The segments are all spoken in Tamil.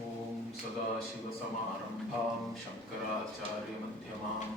ओम सदाशिवसमारंभां शंकराचार्यमध्यमाम्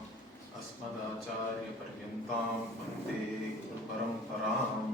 अस्मदाचार्यपर्यन्तां वन्दे गुरुपरम्पराम्.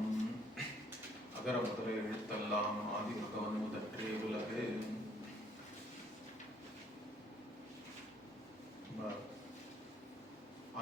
அகர முதல எழுத்தெல்லாம் ஆதிபகவன் முதற்றே உலகு.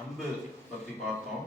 அன்பு பத்தி பார்த்தோம்.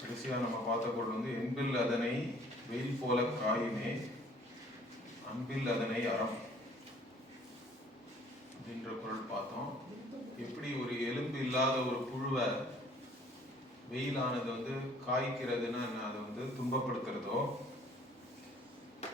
கடைசியா நம்ம பார்த்த பொருள் வந்து என்பில் அதனை வெயில் போல காயுமே, அன்பில் அதனை அறம் அப்படின்ற குரல் பார்த்தோம். எப்படி ஒரு எலும்பு இல்லாத ஒரு புழுவை வெயிலானது வந்து காய்க்கிறதுன்னா அதை வந்து துன்பப்படுத்துறதோ,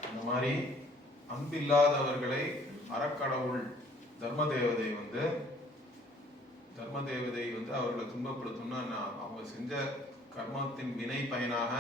அந்த மாதிரி அன்பில்லாதவர்களை அறக்கடவுள் தர்ம தேவதை வந்து அவர்களை துன்பப்படுத்தணும்னா அவங்க செஞ்ச கர்மத்தின் வினை பயனாக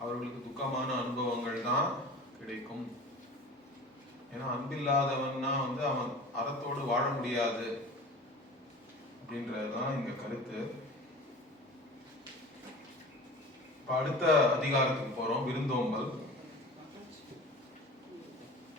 அவர்களுக்கு துக்கமான அனுபவங்கள் தான் கிடைக்கும். ஏன்னா அன்பில்லாதவன்னா வந்து அவன் அறத்தோடு வாழ முடியாது அப்படின்றதுதான் இங்க கருத்து. இப்ப அடுத்த அதிகாரத்துக்கு போறோம், விருந்தோம்பல்.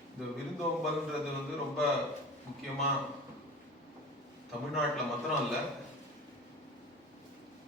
இந்த விருந்தோம்பல்ன்றது வந்து ரொம்ப முக்கியமா தமிழ்நாட்டுல மாத்திரம் இல்ல,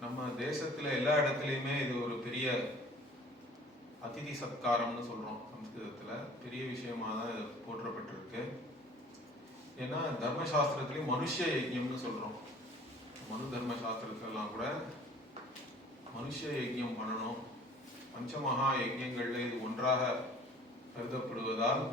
நம்ம தேசத்துல எல்லா இடத்துலயுமே இது ஒரு பெரிய அதிதி சத்காரம்னு சொல்றோம். சம்ஸ்கிருதத்துல பெரிய விஷயமா தான் இது போற்றப்பட்டிருக்கு. ஏன்னா தர்மசாஸ்திரத்திலையும் மனுஷ யஜ்யம்னு சொல்றோம். மனு தர்ம சாஸ்திரத்திலாம் கூட மனுஷ யஜ்யம் பண்ணணும். பஞ்சமகா யஜ்யங்கள்ல இது ஒன்றாக கருதப்படுவதால்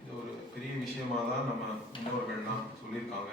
இது ஒரு பெரிய விஷயமா தான் நம்ம முன்னோர்கள்லாம் சொல்லியிருக்காங்க.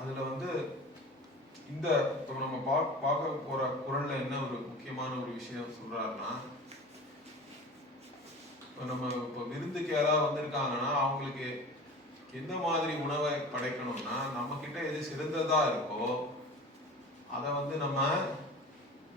அதுல வந்து இந்த நம்ம பார்க்க போற குரல்ல என்ன ஒரு முக்கியமான ஒரு விஷயம் சொல்றாருன்னா, நம்ம இப்போ விருந்துக்கு யாராவது வந்திருக்காங்கன்னா அவங்களுக்கு எந்த மாதிரி உணவை படைக்கணும்னா, நம்ம கிட்ட எது சிறந்ததா இருக்கோ அதை வந்து நம்ம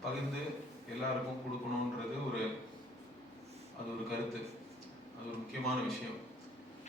பகிர்ந்து எல்லாருக்கும் கொடுக்கணும்ன்றது அது ஒரு கருத்து. அது ஒரு முக்கியமான விஷயம்.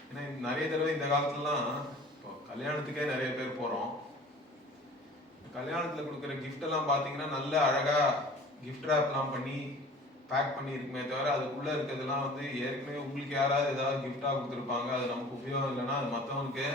ஏன்னா நிறைய தடவை இந்த காலத்துலலாம் இப்போ கல்யாணத்துக்கே நிறைய பேர் போறோம். கல்யாணத்துல கொடுக்குற கிஃப்ட் எல்லாம் பாத்தீங்கன்னா நல்ல அழகா கிஃப்ட் ரேப்லாம் பண்ணி பேக் பண்ணி இருக்குமே தவிர அதுக்குள்ள இருக்கிறதுலாம் வந்து ஏற்கனவே உங்களுக்கு யாராவது ஏதாவது கிஃப்டா கொடுத்துருப்பாங்க, அது நமக்கு உபயோகம் இல்லைன்னா அது மற்றவனுக்கு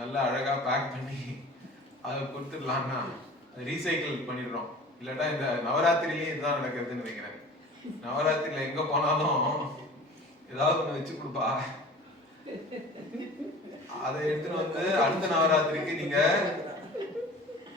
நல்ல அழகா பேக் பண்ணி அதை கொடுத்துடலாம்னா அது ரீசைக்கிள் பண்ணிடுறோம். இல்லாட்டா இந்த நவராத்திரிலேயே இதுதான் நடக்கிறதுன்னு நினைக்கிறேன். நவராத்திரியில எங்க போனாலும் ஏதாவது ஒண்ணு வச்சு கொடுப்பா, அதை எடுத்துட்டு வந்து அடுத்த நவராத்திரிக்கு நீங்க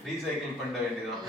ரீசைக்கிள் பண்ண வேண்டியதான்.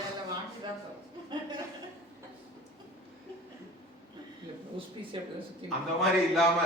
அந்த மாதிரி இல்லாம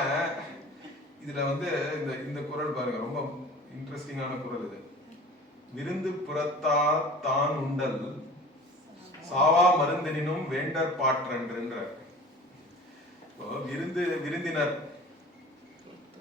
இதுல வந்து இந்த குரல் பாருங்க, ரொம்ப இன்ட்ரெஸ்டிங்கான குரல் இது. விருந்து புறத்தார் தான் உண்டல் சாவா மருந்தெனினும் வேண்டற் பாற்றென்ற. விருந்தினர்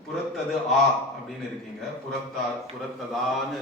புறத்தது ஆ அப்படின்னு இருக்கீங்க, புறத்ததான்னு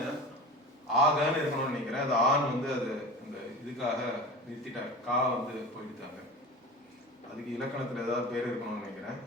ஆகன்னு இருக்கணும்னு நினைக்கிறேன். அது ஆண் வந்து அது இந்த இதுக்காக நிறுத்திட்டாங்க, கா வந்து போயிட்டாங்க. அதுக்கு இலக்கணத்துல ஏதாவது பேர் இருக்கணும்னு நினைக்கிறேன்.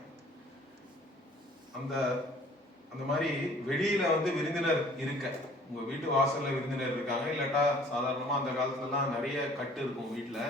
அந்த மாதிரி வெளியில வந்து விருந்தினர் இருக்க, உங்க வீட்டு வாசல்ல விருந்தினர் இருக்காங்க, இல்லாட்டா சாதாரணமா அந்த காலத்துலலாம் நிறைய கட்டு இருக்கும் வீட்டுல,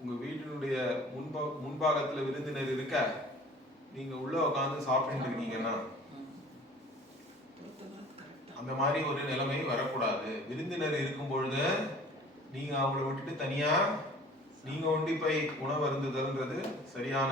உங்க வீட்டினுடைய முன்பாகத்துல விருந்தினர் இருக்க நீங்க உள்ள உட்காந்து சாப்பிட்டு இருக்கீங்கன்னா அந்த மாதிரி ஒரு நிலைமை வரக்கூடாது. விருந்தினர் இருக்கும் பொழுது நீங்க அவங்களை விட்டுட்டு தனியா நீங்க ஒண்டி போய் உணவு அருந்துதல்ன்றது சரியான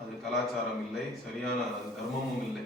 அது கலாச்சாரம் இல்லை, சரியான தர்மமும் இல்லை.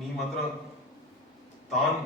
நீ மாத்திரம் தான்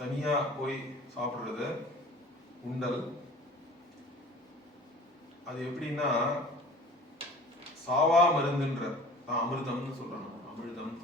தனியா போய் சாப்பிடுறது உண்டல். அது எப்படின்னா சாவா மருந்துன்ற அமிர்தம்னு சொல்றோம்.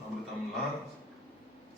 அமிர்தம்லாம்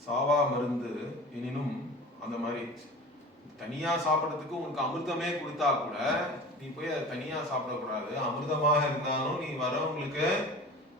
சாவா மருந்து எனினும், அந்த மாதிரி தனியா சாப்பிடறதுக்கு உனக்கு அமிர்தமே கொடுத்தா கூட நீ போய் அதை தனியா சாப்பிடக்கூடாது. அமிர்தமாக இருந்தாலும் நீ வரவங்களுக்கு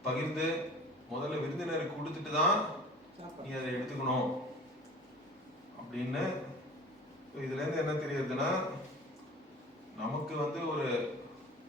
பகிர்ந்து முதல்ல விருந்தினருக்கு கொடுத்துட்டு தான் நீ அதை எடுத்துக்கணும் அப்படின்னு. இதுல இருந்து என்ன தெரியுதுன்னா, நமக்கு வந்து ஒரு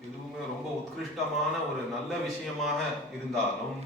எதுவுமே ரொம்ப உத்கிருஷ்டமான ஒரு நல்ல விஷயமாக இருந்தாலும்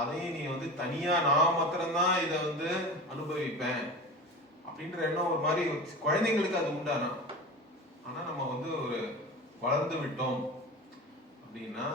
அதையும் நீ வந்து தனியா நான் மாத்திரம்தான் இதை வந்து அனுபவிப்பேன் அப்படின்ற எண்ணம் ஒரு மாதிரி குழந்தைங்களுக்கு அது உண்டானா. ஆனா நம்ம வந்து ஒரு வளர்ந்து விட்டோம், அப்படின்னா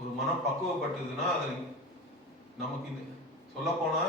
ஒரு மனம் பக்குவப்பட்டதுன்னா அது நமக்கு சொல்ல போனா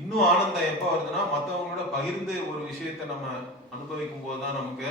இன்னும் ஆனந்தம் எப்ப வருதுன்னா மற்றவங்களோட பகிர்ந்து ஒரு விஷயத்த நம்ம அனுபவிக்கும் போதுதான் நமக்கு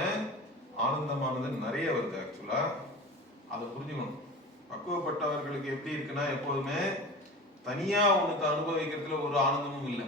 ஆனந்தமானது நிறைய வருது. ஆக்சுவலா அதை புரிஞ்சுக்கணும். பக்குவப்பட்டவர்களுக்கு எப்படி இருக்குன்னா எப்போதுமே தனியா உனக்கு அனுபவிக்கிறதுல ஒரு ஆனந்தமும் இல்லை.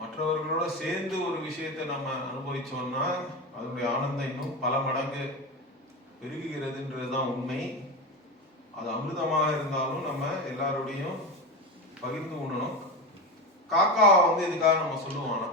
மற்றவர்களோட சேர்ந்து ஒரு விஷயத்தை நம்ம அனுபவிச்சோம்னா அதனுடைய ஆனந்தம் இன்னும் பல மடங்கு பெருகுகிறதுன்றதுதான் உண்மை. அது அமிர்தமாக இருந்தாலும் நம்ம எல்லாரோடையும் பகிர்ந்து உண்ணணும். காக்கா இதுக்காக நம்ம சொல்லுவோம்.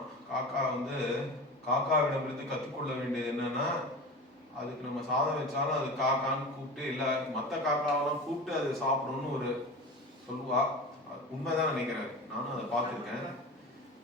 காக்காவிடமிருந்து கற்றுக்கொள்ள வேண்டியது என்னன்னா, அதுக்கு நம்ம சாதம் வச்சாலும் அது காக்கான்னு கூப்பிட்டு எல்லா மற்ற காக்காவெல்லாம் கூப்பிட்டு அது சாப்பிடணும்னு ஒரு சொல்லுவா. உண்மைதான் நினைக்கிறேன், நானும் அதை பார்த்துருக்கேன்.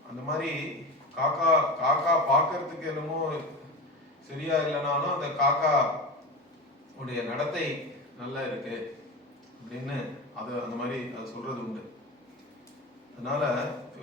அந்த மாதிரி காக்கா காக்கா பார்க்கறதுக்கு என்னமோ சரியா இல்லைனாலும் அந்த காக்கா உடைய நடத்தை நல்லா இருக்கு அப்படின்னு அதை அந்த மாதிரி அதை சொல்றது உண்டு. அதனால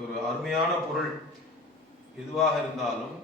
ஒரு அருமையான பொருள் எதுவாக இருந்தாலும்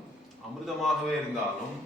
அமிர்தமாகவே இருந்தாலும்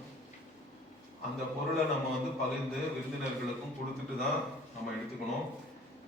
அந்த பொருளை நம்ம பகிர்ந்து விருந்தினர்களுக்கும் கொடுத்துட்டு தான் நம்ம எடுத்துக்கணும்.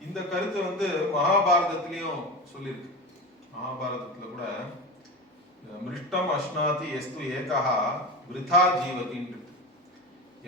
இந்த கருத்து மகாபாரதத்திலையும் சொல்லியிருக்கு. மகாபாரதத்துல கூட மிருஷ்டம் அஷ்னாதி எஸ்து ஏகா விருதா ஜீவதின்னு.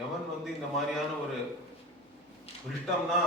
எவன் இந்த மாதிரியான ஒரு மிருஷ்டம்னா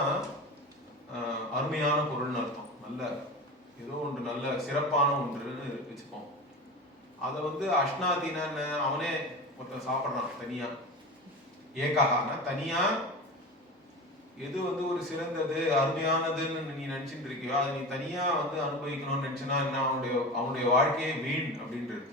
அருமையான பொருள்னு அர்த்தம். நல்ல ஏதோ ஒன்று நல்ல சிறப்பான ஒன்றுன்னு வச்சுப்போம். அதை அஷ்னாதினா அவனே ஒருத்தன் சாப்பிட்றான் தனியா. ஏகானா தனியா எது ஒரு சிறந்தது அருமையானதுன்னு நீ நினைச்சுட்டு இருக்கியோ அதை நீ தனியா அனுபவிக்கணும்னு நினைச்சுன்னா என்ன, அவனுடைய வாழ்க்கையே வீண் அப்படின்றது.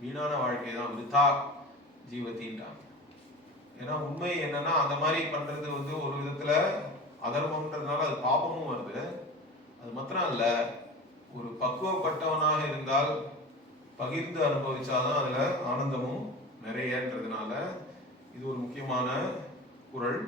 வீணான வாழ்க்கை தான் விருதா ஜீவத்தின்றான். ஏன்னா உண்மை என்னன்னா அந்த மாதிரி பண்றது ஒரு விதத்துல அதர்மம்ன்றதுனால அது பாபமும் வருது. அது மாத்திரம் இல்ல, ஒரு பக்குவப்பட்டவனாக இருந்தால் பகிர்ந்து அனுபவிச்சாதான் அதுல ஆனந்தமும் நிறையன்றதுனால இது ஒரு முக்கியமான குறள்.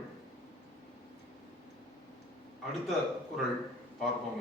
அடுத்த குறள் பார்ப்போம்.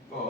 இப்போ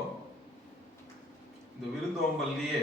இந்த விருந்தோம்பல்லையே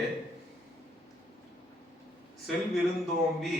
செல் விருந்தோம்பி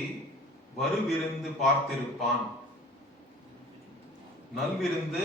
வரு விருந்து பார்த்திருப்பான் நல்விருந்து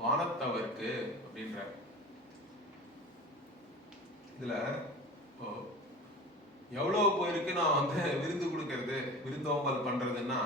வானத்தவர்க்கு அப்படின்ற. இதுல எவ்வளவு பேருக்கு நான் விருந்து கொடுக்கறது விருந்தோம்பல் பண்றதுன்னா,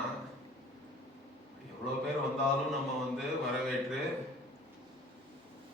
எவ்வளவு பேர் வந்தாலும் நம்ம வரவேற்று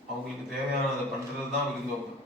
அவங்களுக்கு தேவையானதை பண்றதுதான் விருந்தோம்பல்.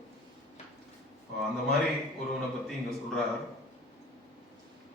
அந்த மாதிரி ஒருவனை பத்தி இங்க சொல்றார்.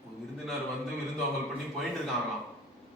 ஒரு விருந்தினர் விருந்தோம்பல் பண்ணி போயிட்டு இருக்காங்களாம்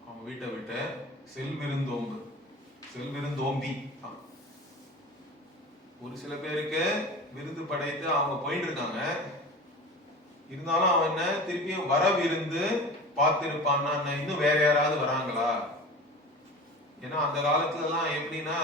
அவங்க வீட்டை விட்டு. செல்விருந்தோம்பி. ஒரு சில பேருக்கு விருந்து படைத்து அவங்க போயிட்டு இருக்காங்க. இருந்தாலும் அவன் என்ன திருப்பியும் வர விருந்து பார்த்திருப்பான்னா இன்னும் வேற யாராவது வராங்களா? ஏன்னா அந்த காலத்துல எல்லாம் எப்படின்னா,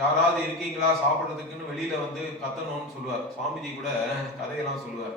யாராவது இருக்கீங்களா சாப்பிடுறதுக்குன்னு வெளியில கத்தணும்னு சொல்லுவார். சுவாமிஜி கூட கதையெல்லாம் சொல்லுவார்.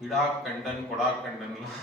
விடா கண்டன் கொடா கண்டன்லாம்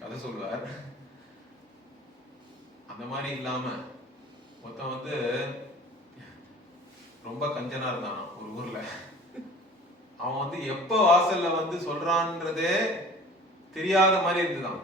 கதை சொல்லுவார். அந்த மாதிரி இல்லாம மொத்தம் ரொம்ப கஞ்சனா இருந்தான் ஒரு ஊர்ல. அவன் எப்ப வாசல்ல சொல்றான்றதே தெரியாத மாதிரி இருந்துதான்.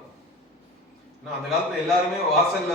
அந்த காலத்துல எல்லாருமே வாசல்ல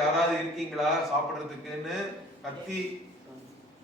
யாராவது இருக்கீங்களா சாப்பிடுறதுக்குன்னு கத்தி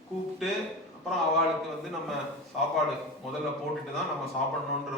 கூப்பிட்டு அப்புறம் அவளுக்கு நம்ம சாப்பாடு முதல்ல போட்டுட்டு தான் நம்ம சாப்பிடணும்ன்ற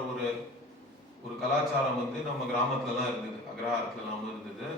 ஒரு கலாச்சாரம் நம்ம கிராமத்துல எல்லாம் இருந்தது, அக்ரஹாரத்துல எல்லாம் இருந்தது.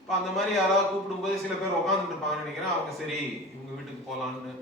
இப்ப அந்த மாதிரி யாராவது கூப்பிடும் போது சில பேர் உட்காந்துட்டு இருப்பாங்கன்னு நினைக்கிறேன். அவங்க சரி இவங்க வீட்டுக்கு போலான்னு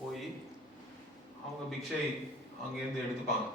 போய் அவங்க பிக்ஷை அங்கேருந்து எடுத்துப்பாங்க.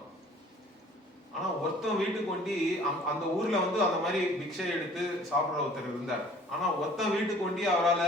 ஆனா ஒருத்தன் வீட்டுக்கு கொண்டு அந்த ஊர்ல அந்த மாதிரி பிக்ஷை எடுத்து சாப்பிடுற ஒருத்தர் இருந்தார். ஆனா ஒருத்தன் வீட்டுக்கு கொண்டு அவரால்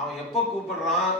அவன் எப்ப கூப்பிடுறான்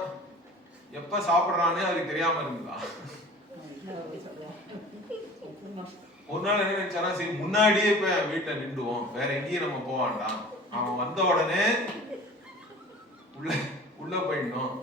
எப்ப சாப்பிடுறான்னு அவருக்கு தெரியாம இருந்தான். ஒரு நாள் என்ன நினைச்சானா, சரி முன்னாடியே இப்ப வீட்டுல நின்றுவோம், வேற எங்கேயும் நம்ம போவான்டான். அவன் வந்த உடனே உள்ள போயிடணும்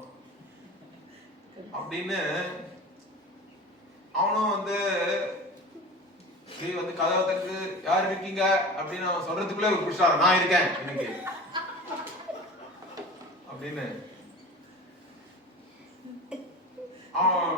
அப்படின்னு அவனும் கதவை தட்டு யார் இருக்கீங்க அப்படின்னு அவன் சொல்றதுக்குள்ள புடிச்சாரு, நான் இருக்கேன் இன்னைக்கு அப்படின்னு. அவன்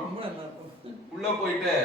உள்ள போயிட்டு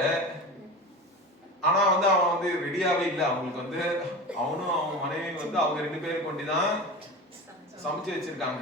ஆனா வந்து அவன் வந்து ரெடியாவே இல்லை. அவங்களுக்கு வந்து அவனும் அவன் மனைவி வந்து அவங்க 2 பேரும் கொண்டுதான் சமைச்சு வச்சிருக்காங்க.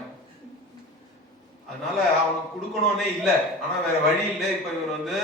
அதனால அவனுக்கு கொடுக்கணும்னே இல்லை. ஆனா வேற வழி இல்லை. இப்ப இவர் வந்து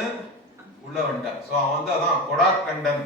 உள்ள வந்துட்டார். சோ அவன் வந்து அதான் கொடாக்கண்டன்.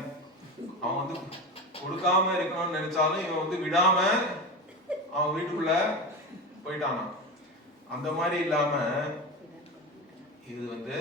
அவன் வந்து கொடுக்காம இருக்கணும்னு நினைச்சாலும் இவன் வந்து விடாம அவன் வீட்டுக்குள்ள போயிட்டானா. அந்த மாதிரி இல்லாம இது வந்து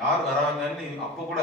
யார் வராங்கன்னு அப்ப கூட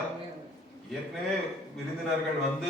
ஏற்கனவே விருந்தினர்கள் வந்து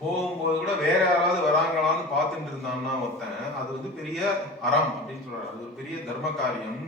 போகும்போது கூட வேற யாராவது வராங்களான்னு பார்த்துட்டு இருந்தான்னா ஒருத்தன், அது வந்து பெரிய அறம் அப்படின்னு சொல்றாரு. அது ஒரு பெரிய தர்ம காரியம்.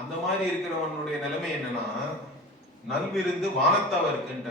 அந்த மாதிரி இருக்கிறவனுடைய நிலைமை என்னன்னா, நல்விருந்து வானத்தவருக்குன்ற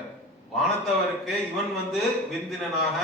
வானத்தவருக்கு இவன் வந்து விருந்தினனாக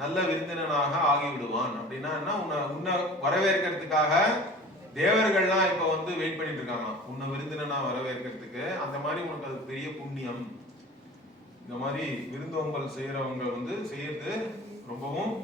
நல்ல விருந்தினனாக ஆகிவிடுவான். அப்படின்னா என்ன, உன்னை வரவேற்கிறதுக்காக தேவர்கள்லாம் இப்ப வந்து வெயிட் பண்ணிட்டு இருக்காங்க உன்னை விருந்தினனா வரவேற்கிறதுக்கு. அந்த மாதிரி உனக்கு அது பெரிய புண்ணியம். இந்த மாதிரி விருந்தோம்பல் செய்யறவங்க வந்து செய்யறது ரொம்பவும்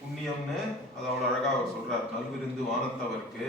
புண்ணியம்னு அதோட அழகா அவர் சொல்றார். நல்விருந்து வானத்தவருக்கு.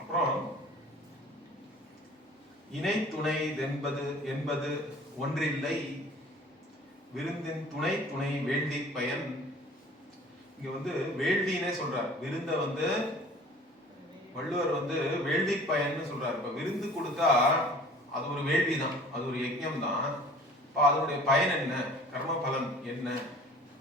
அப்புறம் இணை துணை என்பது ஒன்றில்லை, விருந்தின் துணை துணை வேள்வி பயன். இங்க வந்து வேள்வினே சொல்றார். விருந்த வந்து வள்ளுவர் வந்து வேள்வி பயன்னு சொல்றாரு. இப்ப விருந்து கொடுத்தா அது ஒரு வேள்வி தான், அது ஒரு யஜ்ஞம் தான். இப்ப அதனுடைய பயன் என்ன, கர்ம பலன் என்ன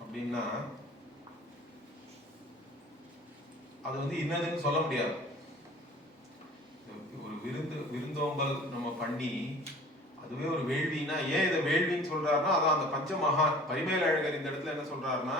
அப்படின்னா அது வந்து இன்னதுன்னு சொல்ல முடியாது. ஒரு விருந்தோம்பல் நம்ம பண்ணி அதுவே ஒரு வேள்வினா, ஏன் இதை வேள்வின்னு சொல்றாருன்னா அதான் அந்த பஞ்சமகா பரிமேலழகர் இந்த இடத்துல என்ன சொல்றாருன்னா,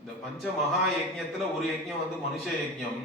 இந்த பஞ்சமகா யஜ்ஞத்துல ஒரு யஜ்ஞம் வந்து மனுஷ யஜ்ஞம்.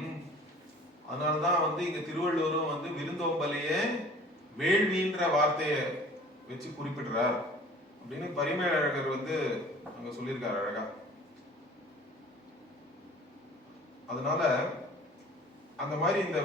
அதனாலதான் வந்து இங்க திருவள்ளுவரும் வந்து விருந்தோம்பலையே வேள்வின்ற வார்த்தையை வச்சு குறிப்பிடுறார் அப்படின்னு பரிமேலழகர் வந்து அங்க சொல்லியிருக்காரு அழகா. அதனால அந்த மாதிரி இந்த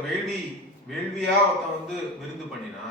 வேள்வியா ஒருத்தன் வந்து விருந்து பண்ணினா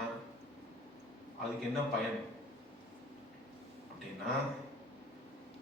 அதுக்கு என்ன பயன் அப்படின்னா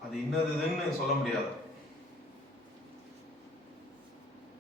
அது இன்னதுன்னு சொல்ல முடியாது,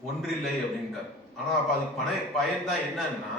ஒன்றில்லை அப்படின்ட்டார். ஆனா அப்ப அதுக்கு பயன் தான் என்னன்னா,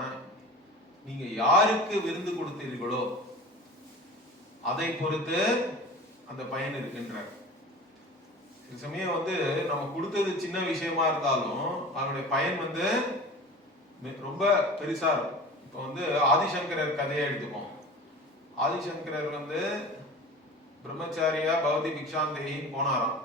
நீங்க யாருக்கு விருந்து கொடுத்தீர்களோ அதை பொறுத்து அந்த பயன் இருக்கின்றார். சில சமயம் வந்து நம்ம கொடுத்தது சின்ன விஷயமா இருந்தாலும் அதனுடைய பயன் வந்து ரொம்ப பெருசா இருக்கும். இப்ப வந்து ஆதிசங்கரர் கதையை எடுத்துப்போம். ஆதிசங்கரர் வந்து பிரம்மச்சாரியா பவதி பிக்ஷாந்தேகின்னு போனாராம்.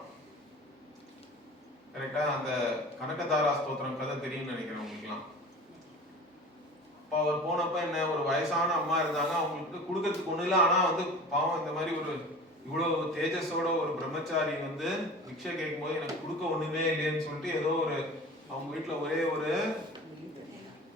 கரெக்டா? அந்த கனகதாரா ஸ்தோத்திரம் கதை தெரியும்னு நினைக்கிறேன் உங்களுக்குலாம். அப்ப அவர் போனப்ப என்ன, ஒரு வயசான அம்மா இருந்தாங்க. அவங்களுக்கு கொடுக்கறதுக்கு ஒண்ணு இல்லை. ஆனா வந்து பாவம் இந்த மாதிரி ஒரு இவ்வளவு தேஜஸோட ஒரு பிரம்மச்சாரி வந்து பிக்ஷை கேட்கும் போது எனக்கு கொடுக்க ஒண்ணுமே இல்லைன்னு சொல்லிட்டு ஏதோ ஒரு அவங்க வீட்டுல ஒரே ஒரு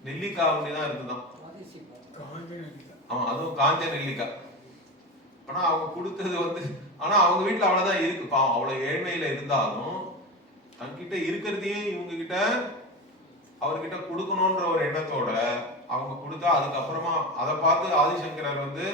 நெல்லிக்காய் ஒண்ணுதான் இருக்குதான். அதுவும் காஞ்ச நெல்லிக்காய். ஆனா அவங்க கொடுத்தது வந்து, ஆனா அவங்க வீட்டுல அவ்வளவுதான் இருக்கு. பாவம் அவ்வளவு ஏழ்மையில இருந்தாலும் தன்கிட்ட இருக்கிறதையும் இவங்க கிட்ட அவர்கிட்ட கொடுக்கணும்ன்ற ஒரு எண்ணத்தோட அவங்க கொடுத்தா, அதுக்கப்புறமா அதை பார்த்து ஆதிசங்கரர் வந்து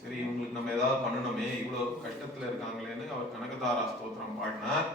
சரி இவங்களுக்கு நம்ம ஏதாவது பண்ணணுமே, இவ்வளவு கஷ்டத்துல இருக்காங்களேன்னு அவர் கனகதாரா ஸ்தோத்திரம் பாடினார்.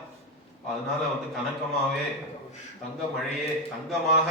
அதனால வந்து கணக்கமாவே தங்க மழையே தங்கமாக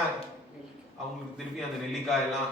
அவங்களுக்கு திருப்பி அந்த நெல்லிக்காய் எல்லாம்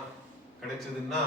கிடைச்சதுன்னா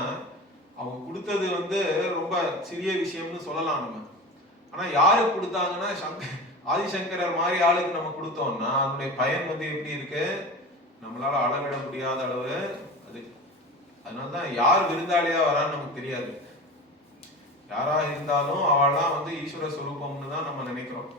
அவங்க கொடுத்தது வந்து ரொம்ப சிறிய விஷயம்னு சொல்லலாம் நம்ம. ஆனா யாருக்கு கொடுத்தாங்கன்னா ஆதிசங்கரர் மாதிரி ஆளுக்கு நம்ம கொடுத்தோம்னா அதனுடைய பயன் வந்து எப்படி இருக்கு, நம்மளால அளவிட முடியாத அளவு அது. அதனாலதான் யார் விருந்தாளியா வரான்னு நமக்கு தெரியாது. யாரா இருந்தாலும் அவள்லாம் வந்து ஈஸ்வர ஸ்வரூபம்னு தான் நம்ம நினைக்கிறோம்.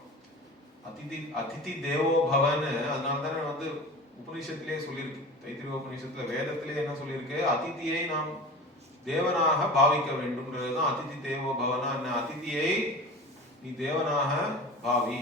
அதிதி தேவோ பவன்னு. அதனாலதானே வந்து உபநிஷத்திலே சொல்லியிருக்கு, தைத்திரிய உபநிஷத்துல வேதத்திலே என்ன சொல்லியிருக்கு, அதிதியை நாம் தேவனாக பாவிக்க வேண்டும்ன்றதுதான் அதிதி தேவோ பவனா. அதிதியை நீ தேவனாக பாவி.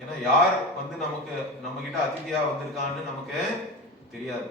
ஏன்னா யார் வந்து நமக்கு நம்ம கிட்ட அதிதியா வந்திருக்கான்னு நமக்கு தெரியாது.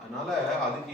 அதனால அதுக்கு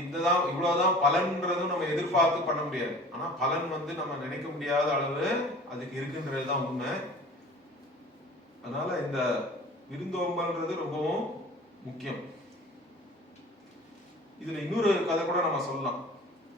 இவ்வளவுதான் பலன்றதும் நம்ம எதிர்பார்த்து பண்ண முடியாது. ஆனா பலன் வந்து நம்ம நினைக்க முடியாத அளவு அதுக்கு இருக்குன்றதுதான் உண்மை. அதனால இந்த விருந்தோம்பல்ன்றது ரொம்பவும் முக்கியம். இதுல இன்னொரு கதை கூட நம்ம சொல்லலாம்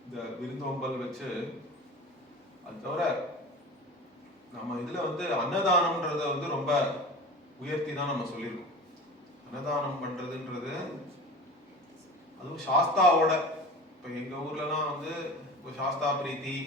இந்த விருந்தோம்பல் வச்சு. அது தவிர நம்ம இதுல வந்து அன்னதானம்ன்றத வந்து ரொம்ப உயர்த்தி தான் நம்ம சொல்லியிருக்கோம். அன்னதானம் பண்றதுன்றது அது அதுவும் சாஸ்தாவோட. இப்போ எங்கள் ஊர்லலாம் வந்து இப்போ சாஸ்தா பிரீத்தி,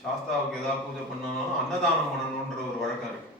சாஸ்தாவுக்கு ஏதாவது பூஜை பண்ணாலும் அன்னதானம் பண்ணணுன்ற ஒரு வழக்கம் இருக்கு.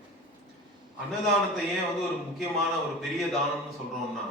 அன்னதானத்தை ஏன் வந்து ஒரு முக்கியமான ஒரு பெரிய தானம்னு சொல்றோம்னா,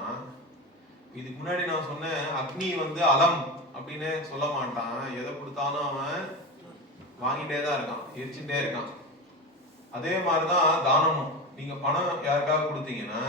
இதுக்கு முன்னாடி நான் சொன்னேன், அக்னி வந்து அலம் அப்படின்னு சொல்ல மாட்டான். எதை கொடுத்தாலும் அவன் வாங்கிட்டே தான் இருக்கான், எரிச்சுட்டே இருக்கான். அதே மாதிரிதான் தானமும். நீங்க பணம் யாருக்காவது கொடுத்தீங்கன்னா,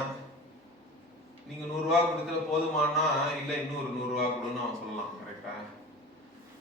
நீங்க 100 ரூபா கொடுக்கல போதுமானா, இல்ல இன்னொரு 100 ரூபா கொடுன்னு அவன் சொல்லலாம். கரெக்டா?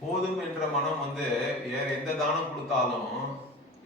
போதும் என்ற மனம் வந்து வேற எந்த தானம் கொடுத்தாலும்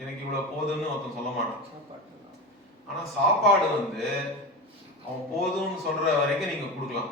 எனக்கு இவ்வளவு போதும்னு ஒருத்தன் சொல்ல மாட்டான். ஆனா சாப்பாடு வந்து அவன் போதும்னு சொல்ற வரைக்கும் நீங்க கொடுக்கலாம்.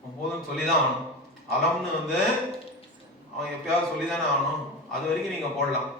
அவன் போதும்னு சொல்லிதான் ஆகணும். அலம்னு வந்து அவன் எப்பயாவது சொல்லிதானே ஆகணும். அது வரைக்கும் நீங்க போடலாம்.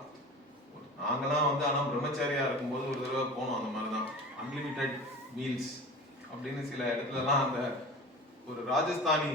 நாங்கெல்லாம் வந்து ஆனா பிரம்மச்சாரியா இருக்கும்போது ஒரு தடவை போனோம். அந்த மாதிரிதான் அன்லிமிட்டெட் மீல்ஸ் அப்படின்னு சில இடத்துலலாம். அந்த ஒரு ராஜஸ்தானி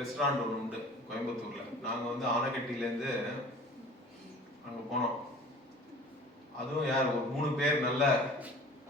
ரெஸ்டாரண்ட் ஒன்று உண்டு கோயம்புத்தூர்ல. நாங்க வந்து ஆனக்கட்டிலேருந்து அங்க போனோம். அதுவும் யார் ஒரு 3 பேர் நல்ல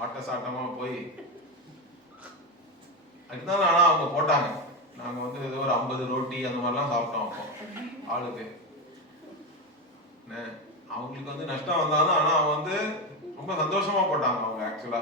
ஆட்ட சாட்டமா போய் அதுதான். ஆனா அவங்க போட்டாங்க. நாங்க வந்து ஏதோ ஒரு 50 ரோட்டி அந்த மாதிரிலாம் சாப்பிட்டோம். அப்போ ஆளுக்கு அவங்களுக்கு வந்து நஷ்டம் வந்தாலும் ஆனா அவங்க வந்து ரொம்ப சந்தோஷமா போட்டாங்க. அவங்க ஆக்சுவலா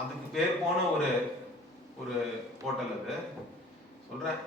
அதுக்கு பேர் போன ஒரு ஹோட்டல் அது. சொல்றேன்,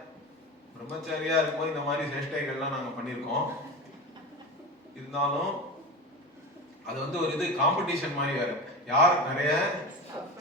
பிரம்மச்சாரியா இருக்கும்போது இந்த மாதிரி சேஷ்டைகள்லாம் நாங்க பண்ணியிருக்கோம். இருந்தாலும் அது வந்து ஒரு இது காம்படிஷன் மாதிரி வேற, யார் நிறைய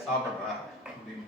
சாப்பிட்றா அப்படின்னு.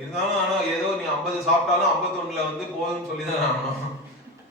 இருந்தாலும் ஆனா ஏதோ நீ 50 சாப்பிட்டாலும் 51ல வந்து போதும்னு சொல்லிதான் ஆகணும்.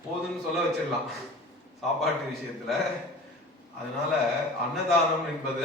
போதும்னு சொல்ல வச்சிடலாம் சாப்பாட்டு விஷயத்துல. அதனால அன்னதானம் என்பது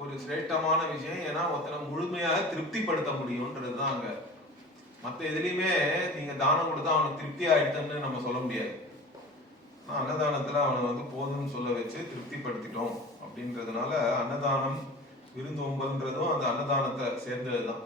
ஒரு சிரேஷ்டமான விஷயம். ஏன்னா ஒருத்தனை முழுமையாக திருப்திப்படுத்த முடியும்ன்றதுதான் அங்க. மற்ற எதுலையுமே நீங்க தானம் கொடுத்தா அவனுக்கு திருப்தி ஆயிடுதுன்னு நம்ம சொல்ல முடியாது. அன்னதானத்துல அவனை வந்து போதும்னு சொல்ல வச்சு திருப்திப்படுத்திட்டோம் அப்படின்றதுனால அன்னதானம் விருந்தோம்பல்ன்றதும் அந்த அன்னதானத்தை சேர்ந்ததுதான்.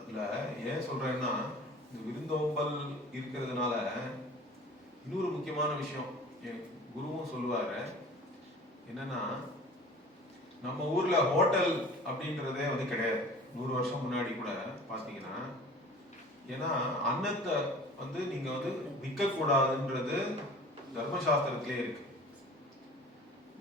அதுல ஏன் சொல்றேன்னா, இந்த விருந்தோம்பல் இருக்கிறதுனால இன்னொரு முக்கியமான விஷயம் என் குருவும் சொல்லுவாரு. என்னன்னா, நம்ம ஊர்ல ஹோட்டல் அப்படின்றதே வந்து கிடையாது 100 வருஷம் முன்னாடி கூட பாத்தீங்கன்னா. ஏன்னா அன்னத்தை வந்து நீங்க வந்து விற்க கூடாதுன்றது தர்மசாஸ்திரத்திலே இருக்கு.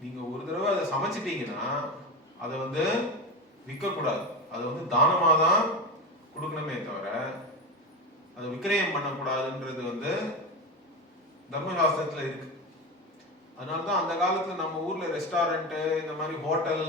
நீங்க ஒரு தடவை அதை சமைச்சிட்டீங்கன்னா அதை வந்து விற்க கூடாது. அதை வந்து தானமா தான் கொடுக்கணுமே தவிர அதை விக்கிரயம் பண்ணக்கூடாதுன்றது வந்து தர்மசாஸ்திரத்துல இருக்கு. அதனாலதான் அந்த காலத்துல நம்ம ஊர்ல ரெஸ்டாரண்ட் இந்த மாதிரி ஹோட்டல்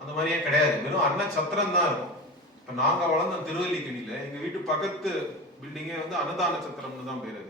அந்த மாதிரியே கிடையாது. வெறும் அன்ன சத்திரம் தான் இருக்கும். இப்ப நாங்க வளர்ந்த திருவல்லிக்கணியில எங்க வீட்டு பக்கத்து பில்டிங்கே வந்து அன்னதான சத்திரம்னு தான் பேரு.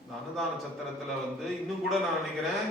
இந்த அன்னதான சத்திரத்துல வந்து இன்னும் கூட நான் நினைக்கிறேன்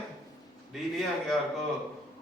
டெய்லியே அங்க யாருக்கோ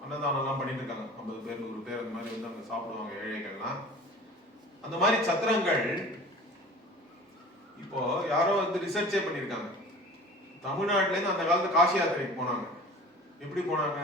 அன்னதானம் எல்லாம் பண்ணிட்டு இருக்காங்க. 50 பேர் 100 பேர் அந்த மாதிரி வந்து அங்க சாப்பிடுவாங்க ஏழைகள்லாம். அந்த மாதிரி சத்திரங்கள் இப்போ யாரோ வந்து ரிசர்ச்சே பண்ணிருக்காங்க. தமிழ்நாட்டுல இருந்து அந்த காலத்துல காசி யாத்திரைக்கு போனாங்க. எப்படி போனாங்க?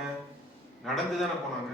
நடந்துதானே போனாங்க.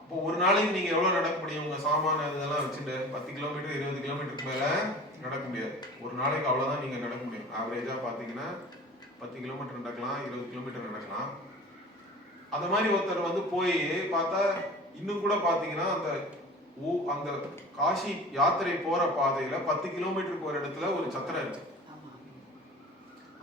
அப்போ ஒரு நாளைக்கு நீங்க எவ்வளவு நடக்க முடியும்? உங்க சாமான இதெல்லாம் வச்சுட்டு 10 கிலோமீட்டர் 20 கிலோமீட்டருக்கு மேல நடக்க முடியாது. ஒரு நாளைக்கு அவ்வளவுதான் நீங்க நடக்க முடியும். ஆவரேஜா பாத்தீங்கன்னா 10 கிலோமீட்டர் நடக்கலாம், 20 கிலோமீட்டர் நடக்கலாம். அந்த மாதிரி ஒருத்தர் வந்து போய் பார்த்தா இன்னும் கூட பாத்தீங்கன்னா அந்த காசி யாத்திரை போற பாதையில 10 கிலோமீட்டருக்கு ஒரு இடத்துல ஒரு சத்திரம் இருக்கு.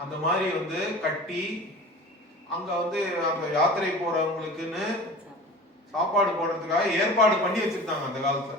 அந்த மாதிரி வந்து கட்டி அங்க வந்து அந்த யாத்திரை போறவங்களுக்குன்னு சாப்பாடு போடுறதுக்காக ஏற்பாடு பண்ணி வச்சிருந்தாங்க அந்த காலத்துல.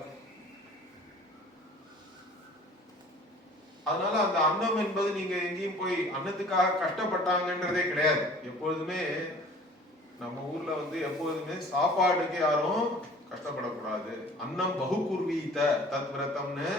அதனால அந்த அன்னம் என்பது நீங்க எங்கேயும் போய் அன்னத்துக்காக கஷ்டப்பட்டாங்கன்றதே கிடையாது. எப்பொழுதுமே நம்ம ஊர்ல வந்து எப்போதுமே சாப்பாடுக்கு யாரும் கஷ்டப்படக்கூடாது. அன்னம் பகுகுர்வீத தத் விரதம்னு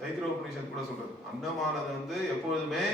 தைத்திரோபனிஷத் கூட சொல்றது. அன்னமானது வந்து எப்பொழுதுமே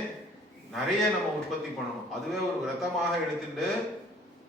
நிறைய நம்ம உற்பத்தி பண்ணணும். அதுவே ஒரு விரதமாக எடுத்துட்டு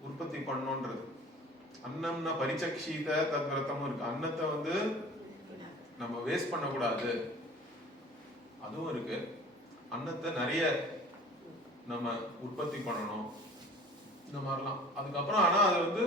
உற்பத்தி பண்ணணும்ன்றது. அன்னம்னா பரிச்சக்ஷீத தத் விரதமும் இருக்கு. அன்னத்தை வந்து நம்ம வேஸ்ட் பண்ணக்கூடாது அதுவும் இருக்கு. அன்னத்தை நிறைய நம்ம உற்பத்தி பண்ணணும் இந்த மாதிரிலாம். அதுக்கப்புறம் ஆனா அது வந்து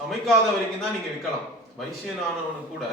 சமைக்காத வரைக்கும் தான் நீங்க விற்கலாம். வைசியனானவனு கூட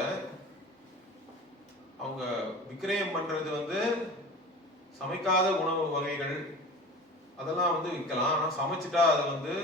அவங்க விக்கிரயம் பண்றது வந்து சமைக்காத உணவு வகைகள் அதெல்லாம் வந்து விற்கலாம். ஆனா சமைச்சிட்டா அதை வந்து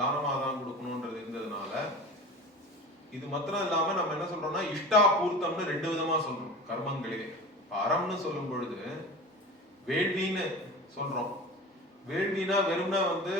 தானமா தான் கொடுக்கணும்ன்றது இருந்ததுனால இது மாத்திரம் இல்லாம நம்ம என்ன சொல்றோம்னா இஷ்டா பூர்த்தம்னு ரெண்டு விதமா சொல்றோம் கர்மங்களே. அறம்னு சொல்லும் பொழுது வேள்வின்னு சொல்றோம். வேள்வினா வெறும்னா வந்து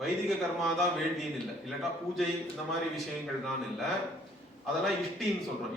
வைதிக கர்மா தான் வேள்வின்னு இல்லை, இல்லாட்டா பூஜை இந்த மாதிரி விஷயங்கள் தான் இல்லை, அதெல்லாம் இஷ்டின்னு சொல்றோம்.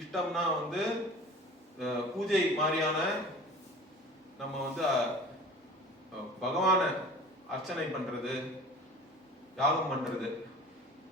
இஷ்டம்னா வந்து பூஜை மாதிரியான நம்ம வந்து பகவான அர்ச்சனை பண்றது, யாகம் பண்றது.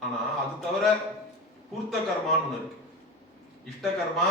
ஆனா அது தவிர பூர்த்த கர்மான்னு ஒண்ணு இருக்கு. இஷ்ட கர்மா,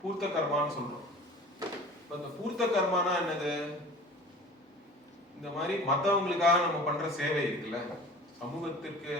பூர்த்த கர்மான்னு சொல்றோம். இந்த பூர்த்த கர்மானா என்னது? இந்த மாதிரி மத்தவங்களுக்காக நம்ம பண்ற சேவை இருக்குல்ல, சமூகத்திற்கு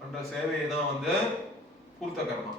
பண்ற சேவையை தான் வந்து பூர்த்த கர்மா.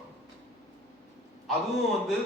அதுவும் வந்து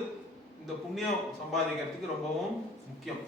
இந்த புண்ணியம் சம்பாதிக்கிறதுக்கு ரொம்பவும் முக்கியம்.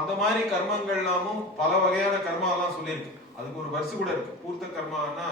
அந்த மாதிரி கர்மங்கள் எல்லாமும் பல வகையான கர்மா எல்லாம் சொல்லியிருக்கு. அதுக்கு ஒரு வரிசை கூட இருக்கு. பூர்த்த கர்மானா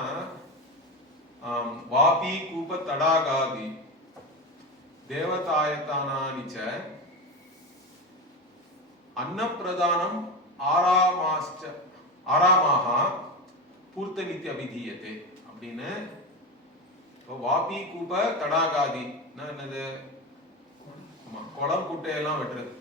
வாபி கூப தடாகாதி தேவதாயத்தானிச்ச அன்னப்பிரதானம் ஆறாமாக பூர்த்த நித்திய அபிதீயத்தை அப்படின்னு. வாபி கூப தடாகாதி என்னது? குளம் குட்டையெல்லாம் வெட்டுறது,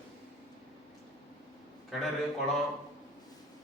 கிணறு குளம்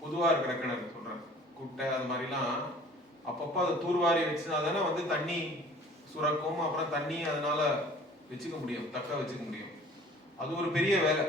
பொதுவா இருக்கிற கிணறு சொல்றேன், குட்டை அது மாதிரிலாம் அப்பப்போ அதை தூர்வாரி வச்சுனாதானே வந்து தண்ணி சுரக்கும், அப்புறம் தண்ணி அதனால வச்சுக்க முடியும், தக்க வச்சுக்க முடியும். அது ஒரு பெரிய வேலை.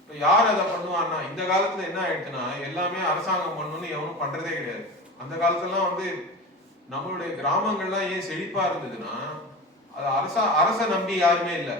இப்போ யார் அதை பண்ணுவான்னா, இந்த காலத்துல என்ன ஆயிடுச்சுன்னா எல்லாமே அரசாங்கம் பண்ணணும்னு எவனும் பண்றதே கிடையாது. அந்த காலத்துலாம் வந்து நம்மளுடைய கிராமங்கள்லாம் ஏன் செழிப்பா இருந்ததுன்னா அது அரச நம்பி யாருமே இல்லை.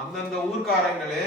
அந்தந்த ஊர்க்காரங்களே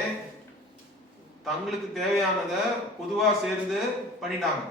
தங்களுக்கு தேவையானதை பொதுவா சேர்ந்து பண்ணிட்டாங்க.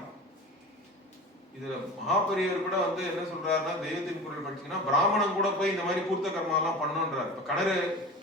இதுல மகாபெரியவர் கூட வந்து என்ன சொல்றாருன்னா, தெய்வத்தின் குரல் படிச்சீங்கன்னா பிராமணன் கூட போய் இந்த மாதிரி பூர்த்த கர்மா எல்லாம் பண்ணணுன்றார். இப்ப கிணறு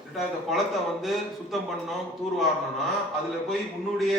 இந்த குளத்தை வந்து சுத்தம் பண்ணணும், தூர்வாரணும்னா அதுல போய் உன்னுடைய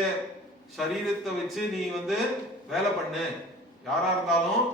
சரீரத்தை வச்சு நீ வந்து வேலை பண்ணு, யாரா இருந்தாலும்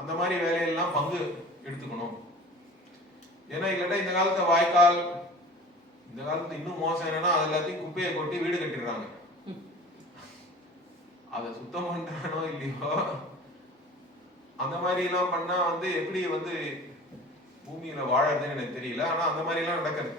அந்த மாதிரி வேலையெல்லாம் பங்கு எடுத்துக்கணும். ஏன்னா இல்லாட்டா இந்த காலத்தை வாய்க்கால், இந்த காலத்துல இன்னும் மோசம் என்னன்னா அது எல்லாத்தையும் குப்பையை கொட்டி வீடு கட்டிடுறாங்க. அதை சுத்தம் பண்றானோ இல்லையோ அந்த மாதிரி எல்லாம் பண்ணா வந்து எப்படி வந்து பூமியில வாழறதுன்னு எனக்கு தெரியல. ஆனா அந்த மாதிரி எல்லாம் நடக்குது.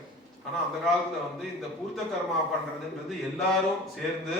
ஆனா அந்த காலத்துல வந்து இந்த பூர்த்த கர்மா பண்றதுன்றது எல்லாரும் சேர்ந்து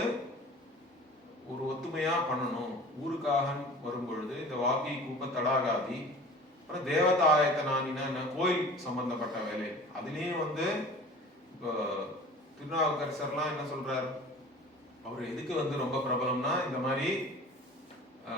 ஒரு ஒத்துமையா பண்ணணும். ஊருக்காக வரும் பொழுது இந்த வாபி கூப்ப தடாகாதி, அப்புறம் தேவதாயத்தனானினா கோயில் சம்பந்தப்பட்ட வேலை. அதுலயும் வந்து இப்போ திருநாவுக்கரசர்லாம் என்ன சொல்றாரு, அவர் எதுக்கு வந்து ரொம்ப பிரபலம்னா இந்த மாதிரி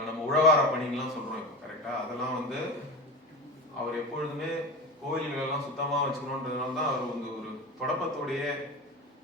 நம்ம உழவார பணிகள்லாம் சொல்றோம் இப்போ கரெக்டா, அதெல்லாம் வந்து அவர் எப்பொழுதுமே கோயில்கள் எல்லாம் சுத்தமா வச்சுக்கணுன்றதுனால தான் அவர் வந்து ஒரு தொடப்பத்தோடைய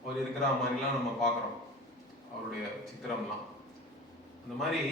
அவர் இருக்கிற மாதிரிலாம் நம்ம பார்க்குறோம் அவருடைய சித்திரம்லாம். அந்த மாதிரி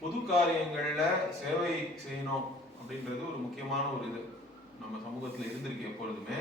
பொது காரியங்கள்ல சேவை செய்யணும் அப்படின்றது ஒரு முக்கியமான ஒரு இது நம்ம சமூகத்துல இருந்திருக்கு எப்பொழுதுமே.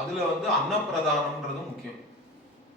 அதுல வந்து அன்னப்பிரதானம்ன்றதும் முக்கியம்.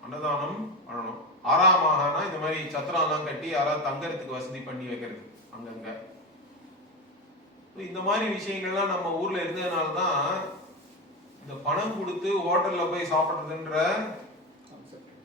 அன்னதானம் பண்ணணும். ஆறாமாகனா இந்த மாதிரி சத்திரம் எல்லாம் கட்டி யாராவது தங்கறதுக்கு வசதி பண்ணி வைக்கிறது அங்கங்க. இந்த மாதிரி விஷயங்கள்லாம் நம்ம ஊர்ல இருந்ததுனாலதான் இந்த பணம் கொடுத்து ஹோட்டல்ல போய் சாப்பிடுறதுன்ற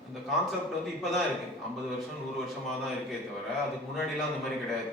அந்த கான்செப்ட் வந்து இப்பதான் இருக்கு. 50 வருஷம் 100 வருஷமா தான் இருக்கே தவிர அதுக்கு முன்னாடி எல்லாம் அந்த மாதிரி கிடையாது.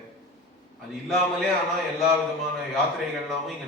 அது இல்லாமலே ஆனா எல்லா விதமான யாத்திரைகள் எல்லாமும் இங்க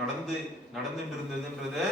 நடந்துட்டு இருந்ததுன்றது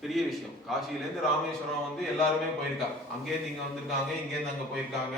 பெரிய விஷயம். காசியில இருந்து ராமேஸ்வரம் வந்து எல்லாருமே போயிருக்காங்க, அங்கேருந்து இங்க வந்திருக்காங்க, இங்கேருந்து அங்க போயிருக்காங்க.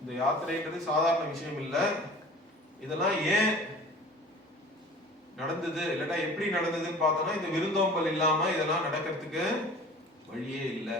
இந்த யாத்திரைன்றது சாதாரண விஷயம் இல்லை. இதெல்லாம் ஏன் நடந்தது, இல்லாட்டா எப்படி நடந்ததுன்னு பார்த்தோம்னா இந்த விருந்தோம்பல் இல்லாம இதெல்லாம் நடக்கிறதுக்கு வழியே இல்லை.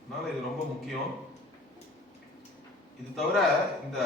அதனால இது ரொம்ப முக்கியம். இது தவிர இந்த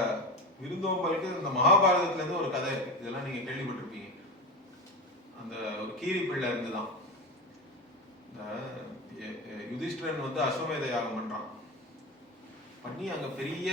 விருந்தோம்பலுக்கு இந்த மகாபாரதத்துல இருந்து ஒரு கதை இருக்கு, இதெல்லாம் நீங்க கேள்விப்பட்டிருப்பீங்க. அந்த ஒரு கீரி பிள்ளை இருந்துதான் இந்த யுதிஷ்டிரன் வந்து அஸ்வமேத யாகம் பண்றான். பண்ணி அங்க பெரிய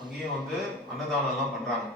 அங்கேயும் வந்து அன்னதானம் எல்லாம் பண்றாங்க.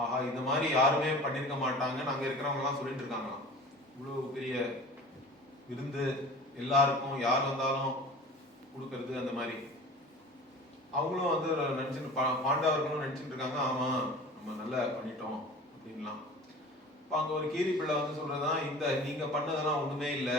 ஆஹா, இந்த மாதிரி யாருமே பண்ணிருக்க மாட்டாங்கன்னு அங்க இருக்கிறவங்க எல்லாம் சொல்லிட்டு இருக்காங்க. இவ்வளவு பெரிய விருந்து எல்லாருக்கும் யார் வந்தாலும் கொடுக்கறது, அந்த மாதிரி அவங்களும் வந்து நினைச்சுட்டு பாண்டவர்களும் நினைச்சுட்டு இருக்காங்க, ஆமா நம்ம நல்லா பண்ணிட்டோம் அப்படின்லாம். இப்ப அங்க ஒரு கீரி பிள்ளை வந்து சொல்றதுதான், இந்த நீங்க பண்ணதெல்லாம் ஒண்ணுமே இல்லை,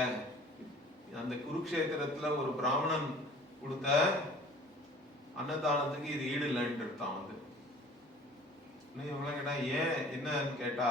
அந்த குருக்ஷேத்திரத்துல ஒரு பிராமணன் கொடுத்த அன்னதானத்துக்கு இது ஈடு இல்லைன்ட்டு தான் வந்து. இவங்களாம் கேட்டா ஏன் என்னன்னு கேட்டா,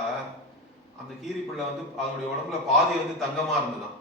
அந்த கீரிப்பிள்ளை வந்து அதனுடைய உடம்புல பாதி வந்து தங்கமா இருந்துதான்.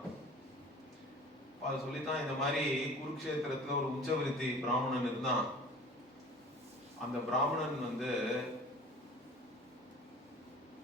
அது சொல்லித்தான் இந்த மாதிரி குருக்ஷேத்திரத்துல ஒரு உச்சவிருத்தி பிராமணன் இருந்தான். அந்த பிராமணன் வந்து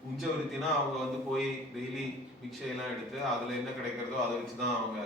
உச்சவிருத்தினா அவங்க வந்து போய் டெய்லி பிக்ஷையெல்லாம் எடுத்து அதுல என்ன கிடைக்கிறதோ அதை வச்சுதான் அவங்க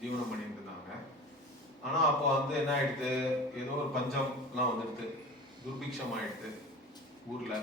ஜீவனம் பண்ணிட்டு இருந்தாங்க. ஆனா அப்போ வந்து என்ன ஆயிடுது, ஏதோ ஒரு பஞ்சம் எல்லாம் வந்துடுது, துர்பிக்ஷம் ஆயிடுது ஊர்ல,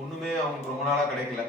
ஒண்ணுமே அவங்களுக்கு ரொம்ப நாளா கிடைக்கல.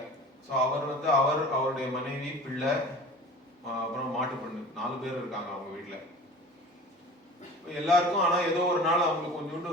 ஸோ அவர் வந்து அவருடைய மனைவி, பிள்ளை, அப்புறம் மாட்டு பொண்ணு 4 பேர் இருக்காங்க அவங்க வீட்டுல. எல்லாருக்கும் ஆனா ஏதோ ஒரு நாள் அவங்களுக்கு கொஞ்சோண்டு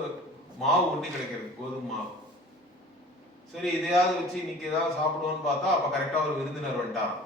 மாவு ஒண்டி கிடைக்கிறது, கோதுமை மாவு. சரி இதையாவது வச்சு இன்னைக்கு ஏதாவது சாப்பிடுவோம்னு பார்த்தா அப்ப கரெக்டா ஒரு விருந்தினர் வந்துட்டார்.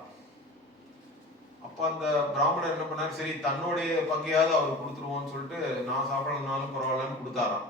அப்ப அந்த பிராமணர் என்ன பண்ணாரு, சரி தன்னுடைய பங்கையாவது அவர் கொடுத்துருவோம்னு சொல்லிட்டு நான் சாப்பிடலனாலும் பரவாயில்லன்னு கொடுத்தாராம்.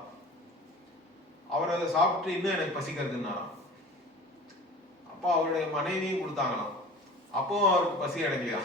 அவர் அதை சாப்பிட்டு இன்னும் எனக்கு பசிக்கிறதுன்னாராம். அப்போ அவருடைய மனைவியும் கொடுத்தாங்களாம், அப்பவும் அவருக்கு பசி அடைக்கலையா.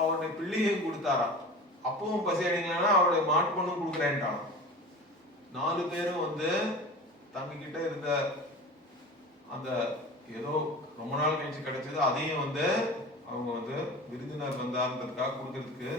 அவருடைய பிள்ளையும் கொடுத்தாராம், அப்பவும் பசி அடைக்கலன்னா அவருடைய மாட்டு பொண்ணும் கொடுக்குறேன்ட்டான். 4 பேரும் வந்து தங்கிக்கிட்ட இருந்த அந்த ஏதோ ரொம்ப நாள் கழிச்சு கிடைச்சது அதையும் வந்து அவங்க வந்து விருந்தினர் வந்தாருன்றதுக்காக கொடுக்கறதுக்கு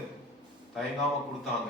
தயங்காம கொடுத்தாங்க.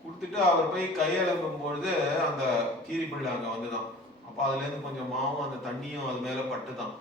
கொடுத்துட்டு அவர் போய் கையெழும்பும் பொழுது அந்த கீரிப்பிள்ளை அங்க வந்துதான். அப்ப அதுல இருந்து கொஞ்சம் மாவும் அந்த தண்ணியும் அது மேல பட்டுதான்.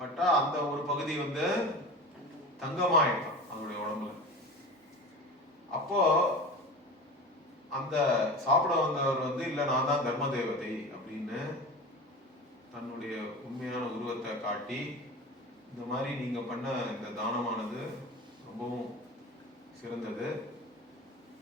பட்டா அந்த ஒரு பகுதி வந்து தங்கமாயிட்டான் அதனுடைய உடம்புல. அப்போ அந்த சாப்பிட வந்தவர் வந்து இல்ல நான் தான் தர்ம தேவதை அப்படின்னு தன்னுடைய உண்மையான உருவத்தை காட்டி, இந்த மாதிரி நீங்க பண்ண இந்த தானமானது ரொம்பவும் சிறந்தது,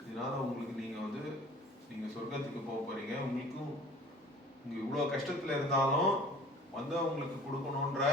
இதனால உங்களுக்கு நீங்க சொர்க்கத்துக்கு போக போறீங்க, உங்களுக்கும் நீங்க இவ்வளவு கஷ்டத்துல இருந்தாலும் வந்தவங்களுக்கு கொடுக்கணும்ன்ற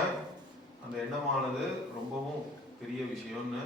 அந்த எண்ணமானது ரொம்பவும் பெரிய விஷயம்னு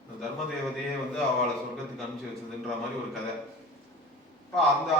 இந்த தர்ம தேவதையே வந்து அவளை சொர்க்கத்துக்கு அனுப்பிச்சு வச்சதுன்ற மாதிரி ஒரு கதை.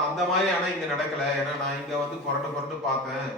அந்த மாதிரி ஆனா இங்க நடக்கல. ஏன்னா நான் இங்க வந்து புரண்டு பார்த்தேன்,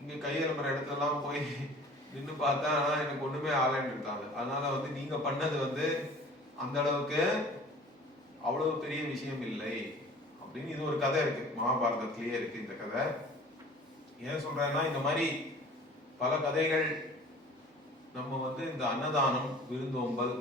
இங்க கையெழும்புற இடத்தெல்லாம் போய் நின்று பார்த்தேன், ஆனா எனக்கு ஒண்ணுமே ஆகலைன்னு இருக்காது. அதனால வந்து நீங்க பண்ணது வந்து அந்த அளவுக்கு அவ்வளவு பெரிய விஷயம் இல்லை அப்படின்னு இது ஒரு கதை இருக்கு, மகாபாரதத்திலேயே இருக்கு இந்த கதை. ஏன் சொல்றேன்னா இந்த மாதிரி பல கதைகள் நம்ம வந்து இந்த அன்னதானம், விருந்தோம்பல்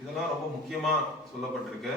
இதெல்லாம் ரொம்ப முக்கியமா சொல்லப்பட்டிருக்கு.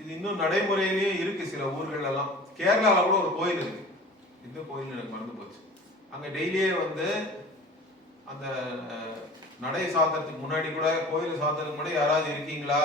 இது இன்னும் நடைமுறையிலேயே இருக்கு சில ஊர்கள் எல்லாம். கேரளால கூட ஒரு கோயில் இருக்கு, இந்த கோயில் எனக்கு மறந்து போச்சு. அங்க டெய்லியே வந்து அந்த நடை சாத்திரத்துக்கு முன்னாடி கூட, கோயில் சாத்திரத்துக்கு முன்னாடி யாராவது இருக்கீங்களா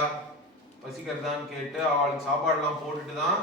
பசிக்கிறதான்னு கேட்டு அவளுக்கு சாப்பாடுலாம் போட்டுட்டு தான்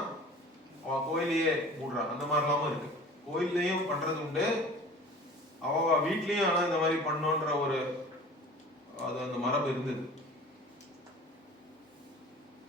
அவ கோயிலையே மூடுறா. அந்த மாதிரிலாமும் இருக்கு, கோயிலையும் பண்றது உண்டு, அவ வீட்லயும் ஆனா இந்த மாதிரி பண்ணோன்ற ஒரு அது அந்த மரபு இருந்தது.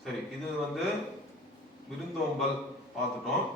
சரி, இது வந்து விருந்தோம்பல் பார்த்துட்டோம்.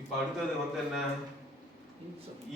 இப்ப அடுத்தது வந்து என்ன,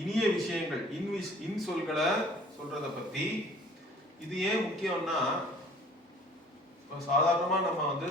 இனிய விஷயங்கள், இன்சொல்களை சொல்றத பத்தி. இது ஏன் முக்கியம்னா, சாதாரணமா நம்ம வந்து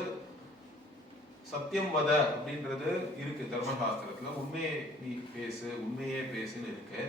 சத்தியம் வத அப்படின்றது இருக்கு தர்மசாஸ்திரத்துல, உண்மையை நீ பேசு, உண்மையே பேசுன்னு இருக்கு.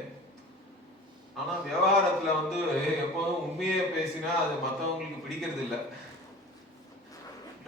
ஆனா விவகாரத்துல வந்து எப்போதும் உண்மையே பேசினா அது மற்றவங்களுக்கு பிடிக்கிறது இல்லை.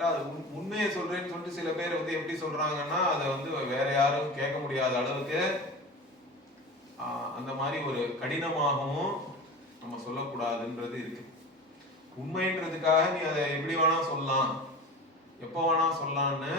அது உண்மையை சொல்றேன்னு சொல்லிட்டு சில பேர் வந்து எப்படி சொல்றாங்கன்னா, அதை வந்து வேற யாரும் கேட்க முடியாத அளவுக்கு அந்த மாதிரி ஒரு கடினமாகவும் நம்ம சொல்லக்கூடாதுன்றது இருக்கு. உண்மைன்றதுக்காக நீ அதை எப்படி வேணா சொல்லலாம், எப்போ வேணா சொல்லலான்னு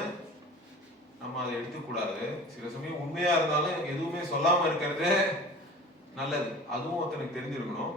நம்ம அதை எடுத்துக்கூடாது. சில சமயம் உண்மையா இருந்தாலும் எதுவுமே சொல்லாம இருக்கிறது நல்லது, அதுவும் ஒருத்தனுக்கு தெரிஞ்சிருக்கணும்.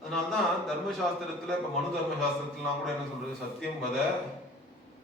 அதனால்தான் தர்மசாஸ்திரத்துல, இப்ப மனு தர்மசாஸ்திரத்துலாம் கூட என்ன சொல்றது, சத்தியம் வத,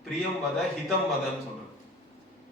பிரியம் வத, ஹிதம் வதன்னு சொல்றது.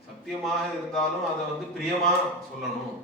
சத்தியமாக இருந்தாலும் அதை வந்து பிரியமா சொல்லணும்,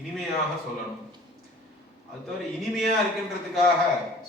இனிமையாக சொல்லணும். அது தவிர இனிமையா இருக்கின்றதுக்காக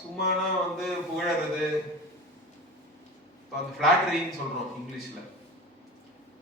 சும்மானா வந்து புகழறது, அந்த பிளாட்டரின்னு சொல்றோம் இங்கிலீஷ்ல,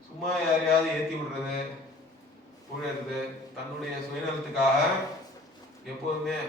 சும்மா யாரையாவது ஏத்தி விடுறது, புகழறது, தன்னுடைய சுயநலத்துக்காக எப்போதுமே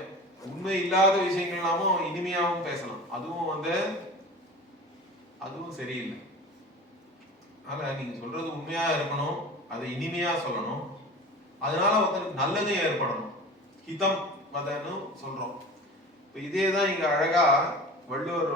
உண்மை இல்லாத விஷயங்கள்லாமும் இனிமையாகவும் பேசலாம், அதுவும் சரியில்லை. அதனால நீங்க சொல்றது உண்மையா இருக்கணும், அதை இனிமையா சொல்லணும், அதனால ஒருத்தருக்கு நல்லதே ஏற்படணும். ஹிதம் வதன்னு சொல்றோம். இப்ப இதேதான் இங்க அழகா வள்ளுவர்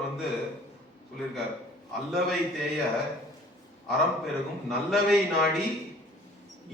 சொல்லியிருக்கார். அல்லவை தேய அறம் பெருகும் நல்லவை நாடி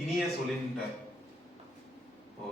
இனிய சொல்லின்றார். இப்போ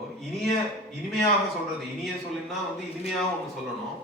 இனிமையாக சொல்றது, இனிய சொல்லினா இனிமையாக ஒண்ணு சொல்லணும்,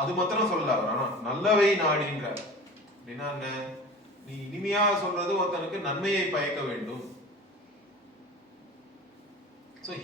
அது மாத்திரம் சொல்லல. ஆனா நல்லவை நாடின்றார். அப்படின்னா என்ன? நீ இனிமையாக சொல்றது ஒருத்தனுக்கு நன்மையை பயக்க வேண்டும்,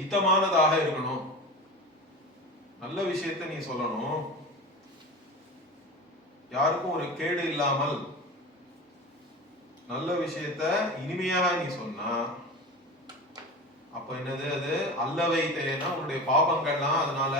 ஹிதமானதாக இருக்கணும், நல்ல விஷயத்தை நீ சொல்லணும், யாருக்கும் ஒரு கேடு இல்லாமல் நல்ல விஷயத்த இனிமையாக நீ சொன்னா அப்ப என்னது? அது அல்லவை தேனா உன்னுடைய பாபங்கள்லாம் அதனால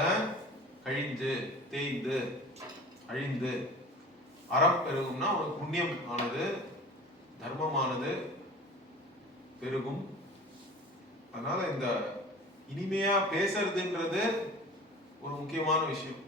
கழிந்து தேய்ந்து அழிந்து அறம் பெருகும்னா உனக்கு புண்ணியம் ஆனது தர்மமானது பெருகும். அதனால இந்த இனிமையா பேசுறதுன்றது ஒரு முக்கியமான விஷயம்.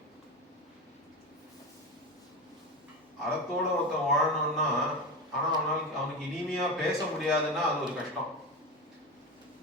அறத்தோட ஒருத்தன் வாழணும்னா, ஆனா அவனுக்கு இனிமையா பேச முடியாதுன்னா அது ஒரு கஷ்டம்.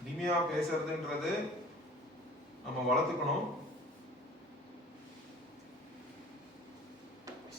இனிமையா பேசுறதுன்றது நம்ம வளர்த்துக்கணும்.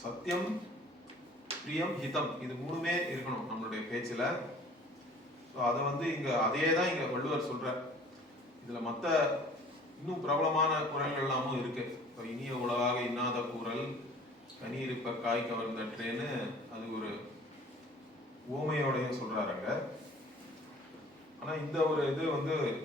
சத்தியம், பிரியம், ஹிதம், இது மூணுமே இருக்கணும் நம்மளுடைய பேச்சுல. அதை இங்க அதே தான் இங்க வள்ளுவர் சொல்ற. இதுல மத்த இன்னும் பிரபலமான குறள்கள் எல்லாமும் இருக்கு. இனிய உலகாக இன்னாத கூறல் கனி இருப்ப காய் கவர்ந்தற்றேன்னு அது ஒரு ஓமையோடையும் சொல்றாருங்க. ஆனா இந்த ஒரு இது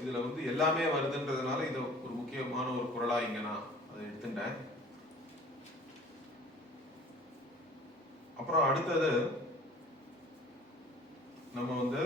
இதுல எல்லாமே வருதுன்றதுனால இது ஒரு முக்கியமான ஒரு குறளா இங்க நான் அதை எடுத்துட்டேன். அப்புறம் அடுத்தது நம்ம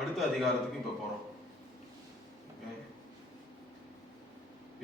அடுத்த அதிகாரத்துக்கு இப்ப போறோம்.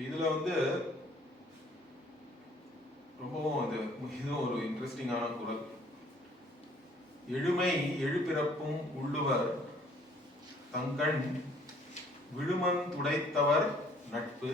இதுல ரொம்பவும் இதுவும் ஒரு இன்ட்ரெஸ்டிங்கான குறள். எழுமை எழுபிறப்பும் உள்ளுவர் தங்கண் விழுமன் துடைத்தவர் நட்பு.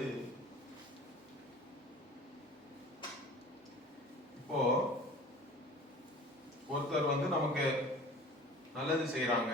இப்போ ஒருத்தர் நமக்கு நல்லது செய்யறாங்க,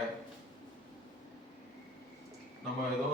நம்ம ஏதோ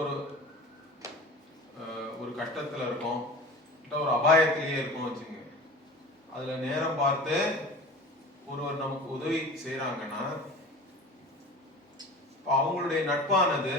ஒரு கஷ்டத்துல இருக்கோம், ஒரு அபாயத்திலேயே இருக்கோம் வச்சுங்க. அதுல நேரம் பார்த்து ஒருவர் நமக்கு உதவி செய்யறாங்கன்னா அவங்களுடைய நட்பானது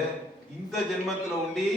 இந்த ஜென்மத்துல ஒண்டி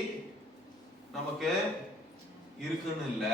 நமக்கு இருக்குன்னு இல்ல,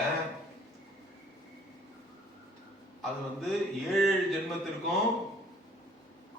அது 7 ஜென்மத்திற்கும்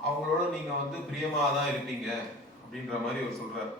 அவங்களோட நீங்க பிரியமாதான் இருப்பீங்க அப்படின்ற மாதிரி அவர் சொல்றார்.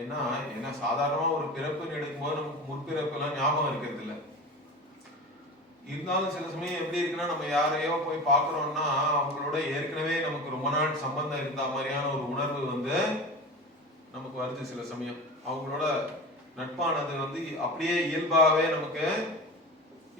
ஏன்னா சாதாரணமா ஒரு பிறப்புன்னு எடுக்கும்போது நமக்கு முற்பிறப்பு எல்லாம் ஞாபகம் இருக்கிறது இல்லை. இருந்தாலும் சில சமயம் எப்படி இருக்குன்னா, நம்ம யாரையோ போய் பாக்குறோம்னா அவங்களோட ஏற்கனவே நமக்கு ரொம்ப நாள் சம்பந்தம் இருந்த மாதிரியான ஒரு உணர்வு நமக்கு வருது. சில சமயம் அவங்களோட நட்பானது அப்படியே இயல்பாவே நமக்கு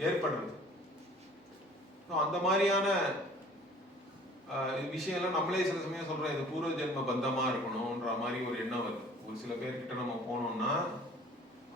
ஏற்படுறது. அந்த மாதிரியான விஷயம்லாம் நம்மளே சில சமயம் சொல்றோம், இது பூர்வ ஜென்ம பந்தமா இருக்கணும்ன்ற மாதிரி ஒரு எண்ணம் வருது. ஒரு சில பேர்கிட்ட நம்ம போனோம்னா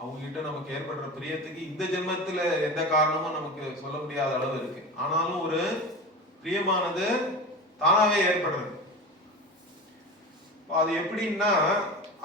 அவங்க கிட்ட நமக்கு ஏற்படுற பிரியத்துக்கு இந்த ஜென்மத்துல எந்த காரணமும் நமக்கு சொல்ல முடியாத அளவு இருக்கு. ஆனாலும் ஒரு பிரியமானது தானாவே ஏற்படுறது. அது எப்படின்னா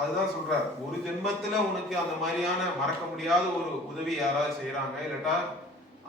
அதுதான் சொல்றார், ஒரு ஜென்மத்துல உனக்கு அந்த மாதிரியான மறக்க முடியாத ஒரு உதவி யாராவது செய்யறாங்க, இல்லட்டா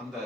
அந்த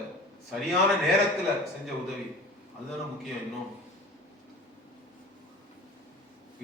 சரியான நேரத்துல செஞ்ச உதவி, அதுதானே முக்கியம். இன்னும்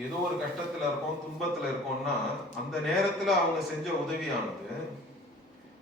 ஏதோ ஒரு கஷ்டத்துல இருக்கோம், துன்பத்துல இருக்கோம்னா அந்த நேரத்துல அவங்க செஞ்ச உதவியானது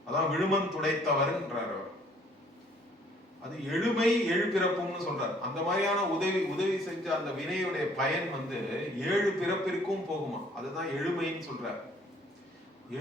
அதான் விழுமன் துடைத்தவர்ன்றார். அது எழுமை எழுபிறப்பும்னு சொல்றார். அந்த மாதிரியான உதவி செஞ்ச அந்த வினையுடைய பயன் 7 பிறப்பிற்கும் போகுமா, அதுதான் எழுமைன்னு சொல்றார்.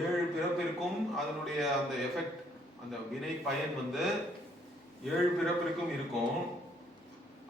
7 பிறப்பிற்கும் அதனுடைய அந்த எஃபெக்ட், அந்த வினை பயன் 7 பிறப்பிற்கும் இருக்கும்.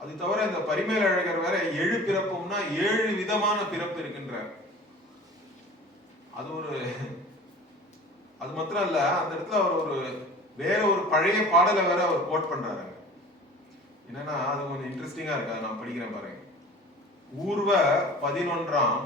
அது தவிர இந்த பரிமேல் அழகர் வேற 7 பிறப்பும்னா 7 விதமான பிறப்பு இருக்கின்றார். அது மாத்திரம் இல்ல, அந்த இடத்துல அவர் வேற ஒரு பழைய பாடலை வேற அவர் கோட் பண்றாரு. என்னன்னா அது கொஞ்சம் இன்ட்ரெஸ்டிங்கா இருக்கு, அதை நான் படிக்கிறேன் பாருங்க. ஊர்வ 11ஆம்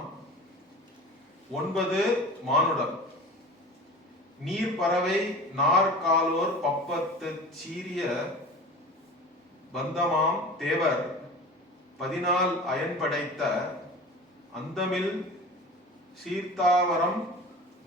9 மானுடம் நீர் பறவை நாற்காலோர் பப்பத்து சீரிய பந்தமாம் தேவர் 14 அயன் படைத்த அந்தமில் சீர்த்தாவரம்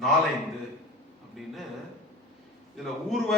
4 அப்படின்னு அப்படின்னு. இதுல ஊர்வ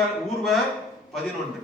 11.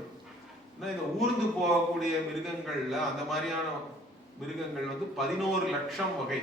இந்த ஊர்ந்து போகக்கூடிய மிருகங்கள்ல அந்த மாதிரியான மிருகங்கள் வந்து 11 லட்சம் வகை,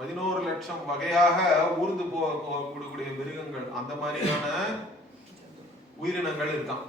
11 லட்சம் வகையாக ஊர்ந்து போகக்கூடிய மிருகங்கள், அந்த மாதிரியான உயிரினங்கள் இருக்கான்.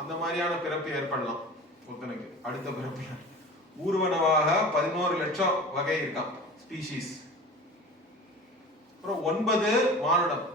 அந்த மாதிரியான பிறப்பு ஏற்படலாம் ஒருத்தனுக்கு அடுத்த பிறப்புல. ஊர்வனவாக 11 லட்சம் வகை இருக்கான், ஸ்பீஷீஸ். அப்புறம் 9 மானுடம்,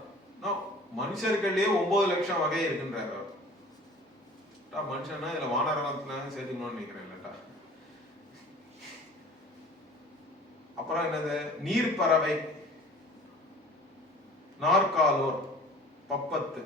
மனுஷர்களே 9 லட்சம் வகை இருக்குன்றார். மனுஷன்னா இதுல வானரத்துல சேர்த்துக்கணும்னு நினைக்கிறேன் இல்லட்டா. அப்புறம் என்னது, நீர் பறவை, நாற்காலோர், பப்பத்து,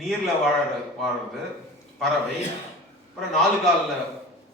நீர்ல வாழறது பறவை. அப்புறம் 4 கால்ல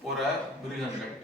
போற மிருகங்கள்,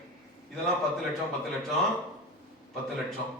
இதெல்லாம் 10 லட்சம் 10 லட்சம் 10 லட்சம்.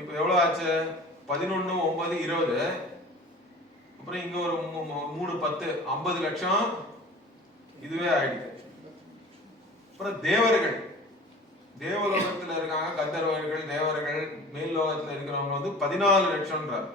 இப்ப எவ்வளவு ஆச்சு? 11 9 20. அப்புறம் இங்க ஒரு 3 10 50 லட்சம் இதுவே ஆயிடுது. அப்புறம் தேவர்கள், தேவலோகத்துல இருக்காங்க கந்தர்வர்கள், தேவர்கள். மேல் லோகத்துல இருக்கிறவங்க வந்து 14 லட்சம்ன்றார்.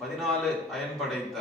14 அயன் படைத்த.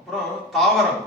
அப்புறம் தாவரம்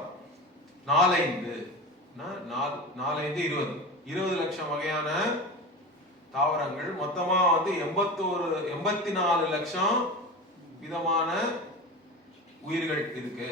4 5 20 லட்சம் வகையான தாவரங்கள். மொத்தமா வந்து 84 லட்சம் விதமான உயிர்கள் இருக்கு.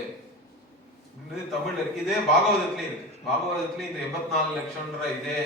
தமிழ்ல இருக்கு. இதே பாகவதத்திலயும் இருக்கு. பாகவதத்திலயும் இந்த 84 லட்சம்ன்ற இதே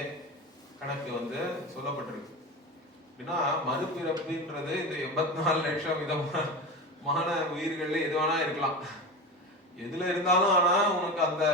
கணக்கு வந்து சொல்லப்பட்டிருக்கு. அப்படின்னா மறுபிறப்புன்றது இந்த 84 லட்சம் விதமான உயிர்கள்ல எது வேணா இருக்கலாம். எதுல இருந்தாலும் ஆனா உனக்கு அந்த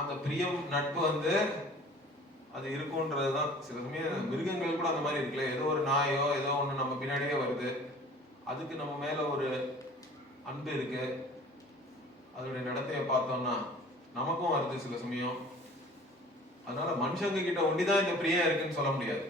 அந்த பிரியம் நட்பு வந்து அது இருக்கும்ன்றதுதான். சில சமயம் மிருகங்கள் கூட அந்த மாதிரி இருக்குல்ல. ஏதோ ஒரு நாயோ ஏதோ ஒண்ணு நம்ம பின்னாடியே வருது, அதுக்கு நம்ம மேல ஒரு அன்பு இருக்கு, அதோடைய நடத்தைய பார்த்தோம்னா நமக்கும் வருது சில சமயம். அதனால மனுஷங்க கிட்ட ஒண்டிதான் இந்த பிரியம் இருக்குன்னு சொல்ல முடியாது.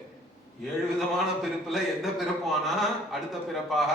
7 விதமான பிறப்புல எந்த பிறப்பு ஆனா அடுத்த பிறப்பாக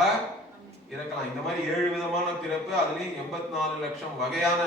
இருக்கலாம். இந்த மாதிரி 7 விதமான பிறப்பு, அதுலயும் 84 லட்சம் வகையான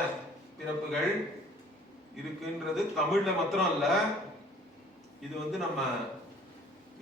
பிறப்புகள் இருக்குன்றது தமிழ்ல மாத்திரம் இல்ல, இது வந்து நம்ம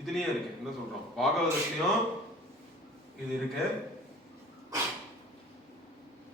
இதுலயும் இருக்கு. என்ன சொல்றோம், பாகவதத்திலயும் இது இருக்கு.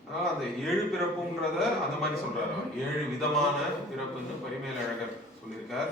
அதனால அந்த 7 பிறப்புன்றத அந்த மாதிரி சொல்றாரு. 7 விதமான பிறப்புன்னு பரிமேல் அழகர் சொல்லியிருக்கார்.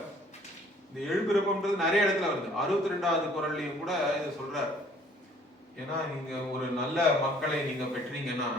இந்த 7 பிறப்புன்றது நிறைய இடத்துல வருது. 62வது குறள்லயும் கூட இதை சொல்றார். ஏன்னா நீங்க ஒரு நல்ல மக்களை நீங்க பெற்றீங்கன்னா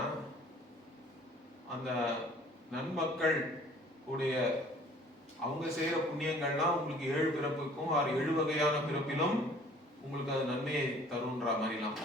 அந்த நன்மக்கள் உடைய அவங்க செய்யற புண்ணியங்கள்லாம் உங்களுக்கு 7 பிறப்புக்கும் 7 வகையான பிறப்பிலும் உங்களுக்கு அது நன்மையை தரும்ன்ற மாதிரிலாம்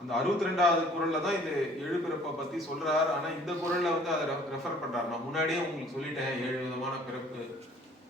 அந்த 62வது குறள்ல தான் இந்த 7 பிறப்பை பத்தி சொல்றாரு. ஆனா இந்த குறள்ல வந்து அதை ரெஃபர் பண்றாரு. நான் முன்னாடியே உங்களுக்கு சொல்லிட்டேன் 7 விதமான பிறப்பு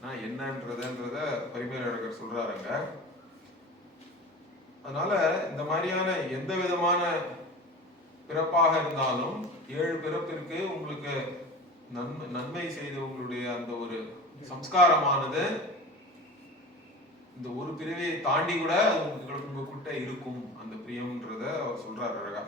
நான் என்னன்றத பரிமேல் அழகர் சொல்றாருங்க. அதனால இந்த மாதிரியான எந்த விதமான பிறப்பாக இருந்தாலும் 7 பிறப்பிற்கு உங்களுக்கு நன்மை செய்த உங்களுடைய அந்த ஒரு சம்ஸ்காரமானது இந்த ஒரு பிறவியை தாண்டி கூட அது உங்க கிட்ட இருக்கும் அந்த பிரியம்ன்றத அவர் சொல்றாரு அழகா.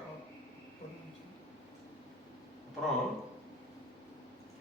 அப்புறம்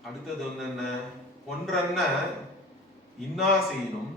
அடுத்தது வந்து என்ன, ஒன்றென்ன இன்னா செய்யணும்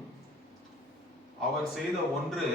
அவர் செய்த ஒன்று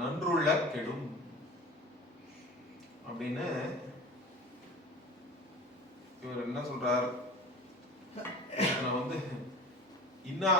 நன்றுள்ள கெடும் அப்படின்னு இவர் என்ன சொல்றார். வந்து இன்னா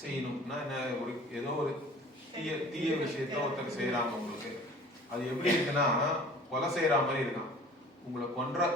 செய்யணும்னா என்ன, ஒரு ஏதோ ஒரு தீய விஷயத்த ஒருத்தர் செய்யறாங்க உங்களுக்கு, அது எப்படி இருக்குன்னா கொலை செய்யற மாதிரி இருக்கான். உங்களை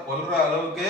கொல்ற அளவுக்கு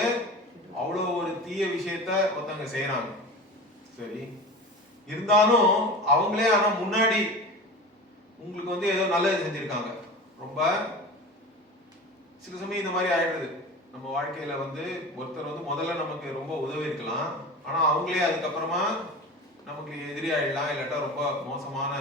அவ்வளவு ஒரு தீய விஷயத்த ஒருத்தவங்க செய்யறாங்க. சரி, இருந்தாலும் அவங்களே ஆனா முன்னாடி உங்களுக்கு வந்து ஏதோ நல்லது செஞ்சிருக்காங்க. ரொம்ப சில சமயம் இந்த மாதிரி ஆயிடுது நம்ம வாழ்க்கையில. வந்து ஒருத்தர் வந்து முதல்ல நமக்கு ரொம்ப உதவி இருக்கலாம், ஆனா அவங்களே அதுக்கப்புறமா நமக்கு எதிரி ஆயிடலாம், இல்லாட்டா ரொம்ப மோசமான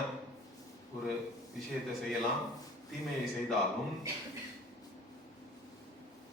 ஒரு விஷயத்தை செய்யலாம். தீமையை செய்தாலும்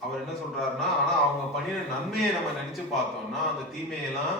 அவர் என்ன சொல்றாருன்னா, ஆனா அவங்க பண்ணின நன்மையை நம்ம நினைச்சு பார்த்தோம்னா அந்த தீமையெல்லாம்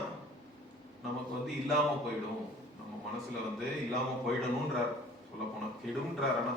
நமக்கு வந்து இல்லாம போயிடும், நம்ம மனசுல வந்து இல்லாம போயிடணும்ன்றார். சொல்ல போனா கெடும்ன்றார். ஆனா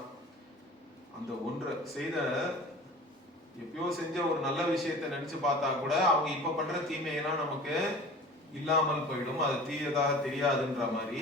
அந்த ஒன்றை செய்த எப்பயோ செஞ்ச ஒரு நல்ல விஷயத்தை நினைச்சு பார்த்தா கூட அவங்க இப்ப பண்ற தீமையெல்லாம் நமக்கு இல்லாமல் போயிடும், அது தீயதாக தெரியாதுன்ற மாதிரி.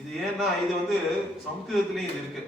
இது ஏன்னா இது வந்து சமஸ்கிருதத்திலயும் இது இருக்கு.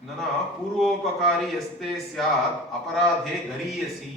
என்னன்னா பூர்வோபகாரி எஸ்தே சியாத் அபராதே கரியசி.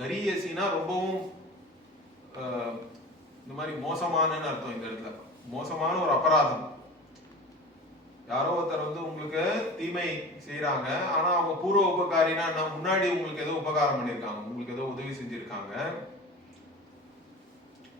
கரியசினா ரொம்பவும் இந்த மாதிரி மோசமானன்னு அர்த்தம். இந்த இடத்துல மோசமான ஒரு அபராதம். யாரோ ஒருத்தர் வந்து உங்களுக்கு தீமை செய்யறாங்க, ஆனா அவங்க பூர்வ உபகாரினா முன்னாடி உங்களுக்கு ஏதோ உபகாரம் பண்ணிருக்காங்க, உங்களுக்கு ஏதோ உதவி செஞ்சிருக்காங்க.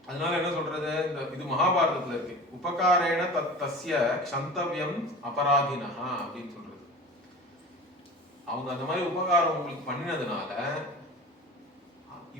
அதனால என்ன சொல்றது, இந்த இது மகாபாரதத்துல இருக்கு. உபகாரேன தஸ்ய க்ஷந்தவ்யம் அபராதினஹா அப்படின்னு சொல்றது. அவங்க அந்த மாதிரி உபகாரம் உங்களுக்கு பண்ணினதுனால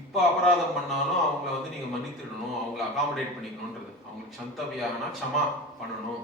இப்ப அபராதம் பண்ணாலும் அவங்கள வந்து நீங்க மன்னித்துடணும், அவங்களை அகாமடேட் பண்ணிக்கணும்ன்றது. அவங்களுக்கு க்ஷந்தவ்யானா க்ஷமா பண்ணணும்,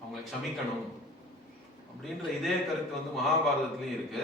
அவங்களை க்ஷமிக்கணும் அப்படின்ற இதே கருத்து வந்து மகாபாரதத்திலயும் இருக்கு.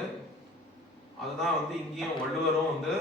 அதுதான் வந்து இங்கேயும் வள்ளுவரும் வந்து,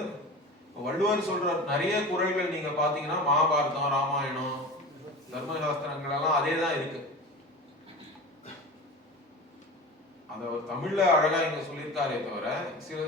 வள்ளுவர் சொல்ற நிறைய குறள்கள் நீங்க பாத்தீங்கன்னா மகாபாரதம், ராமாயணம், தர்மசாஸ்திரங்கள் எல்லாம் அதே தான் இருக்கு. அத ஒரு தமிழ்ல அழகா இங்க சொல்லியிருக்காரே தவிர சில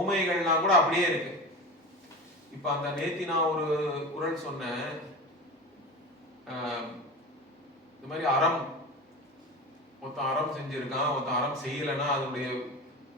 ஊமைகள்லாம் கூட அப்படியே இருக்கு. இப்ப அந்த நேத்தி நான் ஒரு குறள் சொன்னேன், இந்த மாதிரி அறம், ஒருத்தன் அறம் செஞ்சிருக்கான், ஒருத்தன் அறம் செய்யலைன்னா அதனுடைய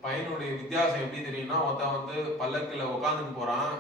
பையனுடைய வித்தியாசம் எப்படி தெரியும்னா, ஒருத்தன் வந்து பல்லக்கில் உட்காந்துன்னு போறான்,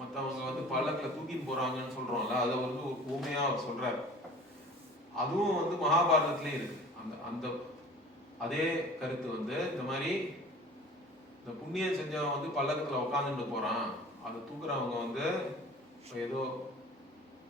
மற்றவங்க வந்து பல்லக்கில் தூக்கின்னு போறாங்கன்னு சொல்றோம்ல, அதை வந்து ஊமையா அவர் சொல்றாரு. அதுவும் வந்து மகாபாரதத்திலேயே இருக்கு. அந்த அந்த அதே கருத்து வந்து இந்த மாதிரி இந்த புண்ணியம் செஞ்சவன் வந்து பல்லக்கத்துல உட்காந்துட்டு போறான், அதை தூக்குறவங்க வந்து ஏதோ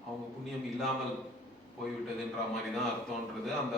அவங்க புண்ணியம் இல்லாமல் போய்விட்டதுன்ற மாதிரி தான் அர்த்தம்ன்றது. அந்த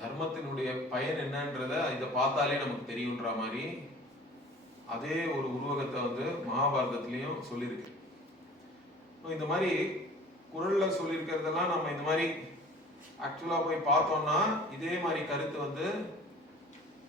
தர்மத்தினுடைய பயன் என்னன்றத இதை பார்த்தாலே நமக்கு தெரியுன்ற மாதிரி அதே ஒரு உருவகத்தை வந்து மகாபாரதத்திலையும் சொல்லியிருக்கு. இந்த மாதிரி குறள்ல சொல்லியிருக்கிறதெல்லாம் நம்ம இந்த மாதிரி ஆக்சுவலா போய் பார்த்தோம்னா இதே மாதிரி கருத்து வந்து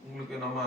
உங்களுக்கு நம்ம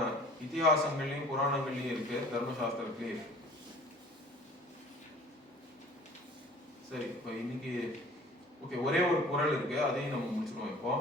இதிகாசங்கள்லயும் புராணங்கள்லயும் இருக்கு, தர்மசாஸ்திரத்திலயும் இருக்கு. சரி, இப்ப இன்னைக்கு ஓகே, ஒரே ஒரு குறள் இருக்கு, அதையும் நம்ம முடிச்சிருவோம். இப்போ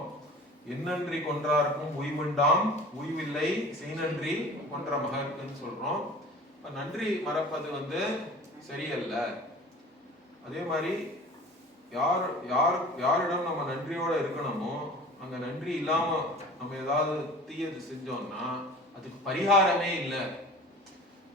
என்னன்றி கொன்றாருக்கும் உய்வுண்டாம், உய்வில்லை செய்நன்றி கொன்ற மகருக்குன்னு சொல்றோம். இப்ப நன்றி மறப்பது வந்து சரியல்ல. அதே மாதிரி யாரிடம் நம்ம நன்றியோட இருக்கணுமோ அங்க நன்றி இல்லாம நம்ம ஏதாவது தீயது செஞ்சோம்னா அதுக்கு பரிகாரமே இல்லை.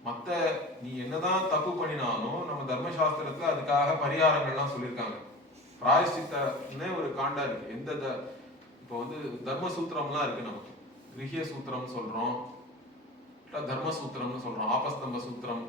மத்த நீ என்னதான் தப்பு பண்ணினாலும் நம்ம தர்மசாஸ்திரத்துல அதுக்காக பரிகாரங்கள்லாம் சொல்லியிருக்காங்க. பிராயசித்தன்னு ஒரு காண்டா இருக்கு. இப்போ வந்து தர்மசூத்திரம்லாம் இருக்கு, நமக்கு கிரகிய சூத்திரம் சொல்றோம், தர்மசூத்திரம்னு சொல்றோம், ஆபஸ்தம்ப சூத்திரம்,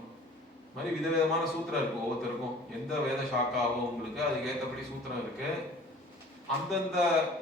மாதிரி விதவிதமான சூத்திரம் இருக்கு ஒவ்வொருத்தருக்கும். எந்த வேத சாக்காவோ உங்களுக்கு அதுக்கு ஏற்றபடி சூத்திரம் இருக்கு. அந்தந்த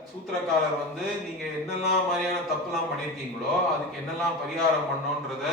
சூத்திரக்காரர் வந்து நீங்க என்னெல்லாம் மாதிரியான தப்புலாம் பண்ணிருக்கீங்களோ அதுக்கு என்னெல்லாம் பரிகாரம் பண்ணோன்றத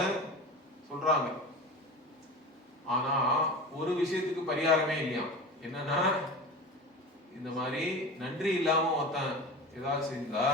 சொல்றாங்க. ஆனா ஒரு விஷயத்துக்கு பரிகாரமே இல்லையா, என்னன்னா இந்த மாதிரி நன்றி இல்லாம ஒருத்தன் ஏதாவது செஞ்சா,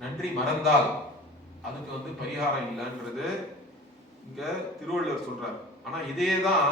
நன்றி மறந்தால் அதுக்கு வந்து பரிகாரம் இல்லைன்றது இங்க திருவள்ளுவர் சொல்றார். ஆனா இதேதான்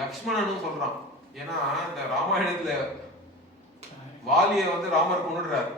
லக்ஷ்மணனும் சொல்றான். ஏன்னா இந்த ராமாயணத்துல வாலிய வந்து ராமர் கொண்டுடுறார்,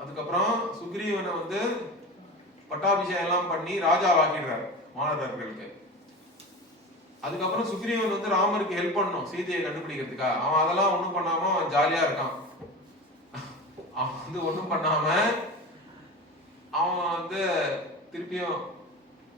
அதுக்கப்புறம் சுக்ரீவனை வந்து பட்டாபிஷேகம் எல்லாம் பண்ணி ராஜா வாக்கிடுறார் மாணவர்களுக்கு. அதுக்கப்புறம் சுக்ரீவன் வந்து ராமருக்கு ஹெல்ப் பண்ணணும் சீதையை கண்டுபிடிக்கிறதுக்கா, அவன் அதெல்லாம் ஒண்ணும் பண்ணாம அவன் ஜாலியா இருக்கான். அவன் வந்து ஒண்ணும் பண்ணாம அவன் வந்து திருப்பியும்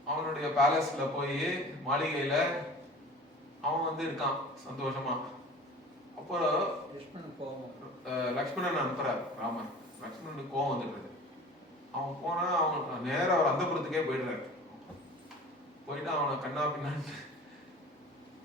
அவனுடைய பேலஸ்ல போய் மாளிகையில அவன் வந்து இருக்கான் சந்தோஷமா. அப்போ லக்ஷ்மணன் அனுப்புறாரு ராமர். லக்ஷ்மணனுக்கு கோவம் வந்துடுறது. அவன் போனா அவன் நேரம் அவர் அந்தபுரத்துக்கே போயிடுறாரு. போயிட்டு அவனை கண்ணா பின்னான்னு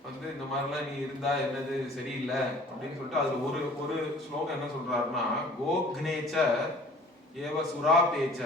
வந்து இந்த மாதிரிலாம் நீ இருந்தா என்னது சரியில்லை அப்படின்னு சொல்லிட்டு அதுல ஒரு ஸ்லோகம் என்ன சொல்றாருன்னா, கோக்னேச்ச ஏவ சுராபேச்ச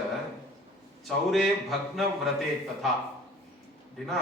சௌரே பக்ன விரதே ததா. அப்படின்னா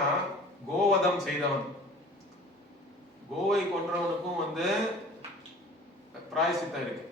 கோவதம் செய்தவன், கோவை கொன்றவனுக்கும் வந்து பிராயசித்தம் இருக்கு.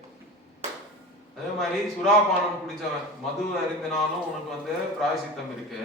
அதே மாதிரி சுறாபானம் குடிச்சவன், மது அறிந்தனாலும் உனக்கு வந்து பிராயசித்தம் இருக்கு.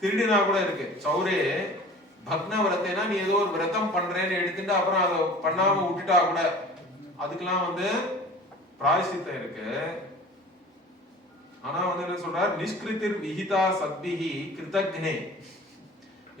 திருடினா கூட இருக்கு. சௌரே பக்ன விரத்தேனா நீ ஏதோ ஒரு விரதம் பண்றேன்னு எடுத்துட்டு அப்புறம் அதை பண்ணாம விட்டுட்டா கூட அதுக்கெல்லாம் வந்து பிராயசித்தம் இருக்கு. ஆனா வந்து என்ன சொல்றார், நிஷ்கிருதிர் விஹிதா சத்பிஹி கிருதக்னே.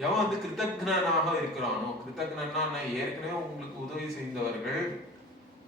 எவன் வந்து கிருதக்னாக இருக்கிறானோ, கிருதக்னா ஏற்கனவே உங்களுக்கு உதவி செய்தவர்கள்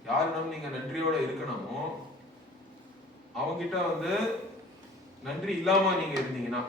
யாரிடம் நீங்க நன்றியோட இருக்கணுமோ அவங்கிட்ட வந்து நன்றி இல்லாம நீங்க இருந்தீங்கன்னா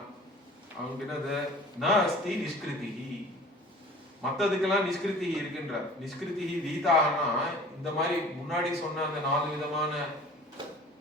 அவனுக்கு என்னது ந அஸ்தி நிஷ்கிருதிஹி. மற்றதுக்கெல்லாம் நிஷ்கிருதி இருக்கின்றார். நிஷ்கிருதி வீதாகனா இந்த மாதிரி முன்னாடி சொன்ன அந்த 4 விதமான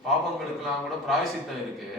பாபங்களுக்கெல்லாம் கூட பிராயசித்தம் இருக்கு.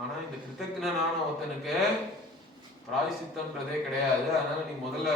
ஆனா இந்த கிருத்தக்ஞனான ஒருத்தனுக்கு பிராயசித்தம்ன்றதே கிடையாது. அதனால நீ முதல்ல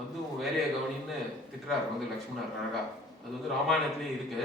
வந்து உன் வேலையை கவனின்னு திட்டுறாரு வந்து லக்ஷ்மணர் அழகா. அது வந்து ராமாயணத்திலேயே இருக்கு.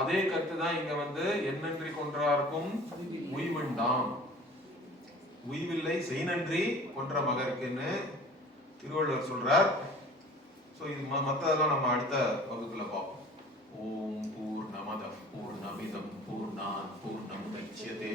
அதே கருத்து தான் இங்க வந்து என்னன்றி கொன்றார்க்கும் உய்வுண்டாம், உய்வில்லை செய்நன்றி கொன்ற மகருக்குன்னு திருவள்ளுவர் சொல்றார். ஸோ இது மற்றதெல்லாம் நம்ம அடுத்த வகுப்புல பார்ப்போம். ஓம் பூர்ணமத பூர்ணமிதம் பூர்ணாத் பூர்ணமுதச்யதே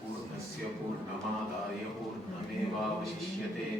பூர்ணஸ்ய பூர்ணமாதாய பூர்ணமேவாவசிஷ்யதே.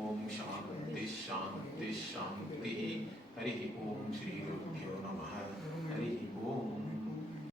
ஓம் சாந்தி சாந்தி சாந்தி. ஹரி ஓம் ஸ்ரீ குருभ्यो நமः. ஹரி ஓம்.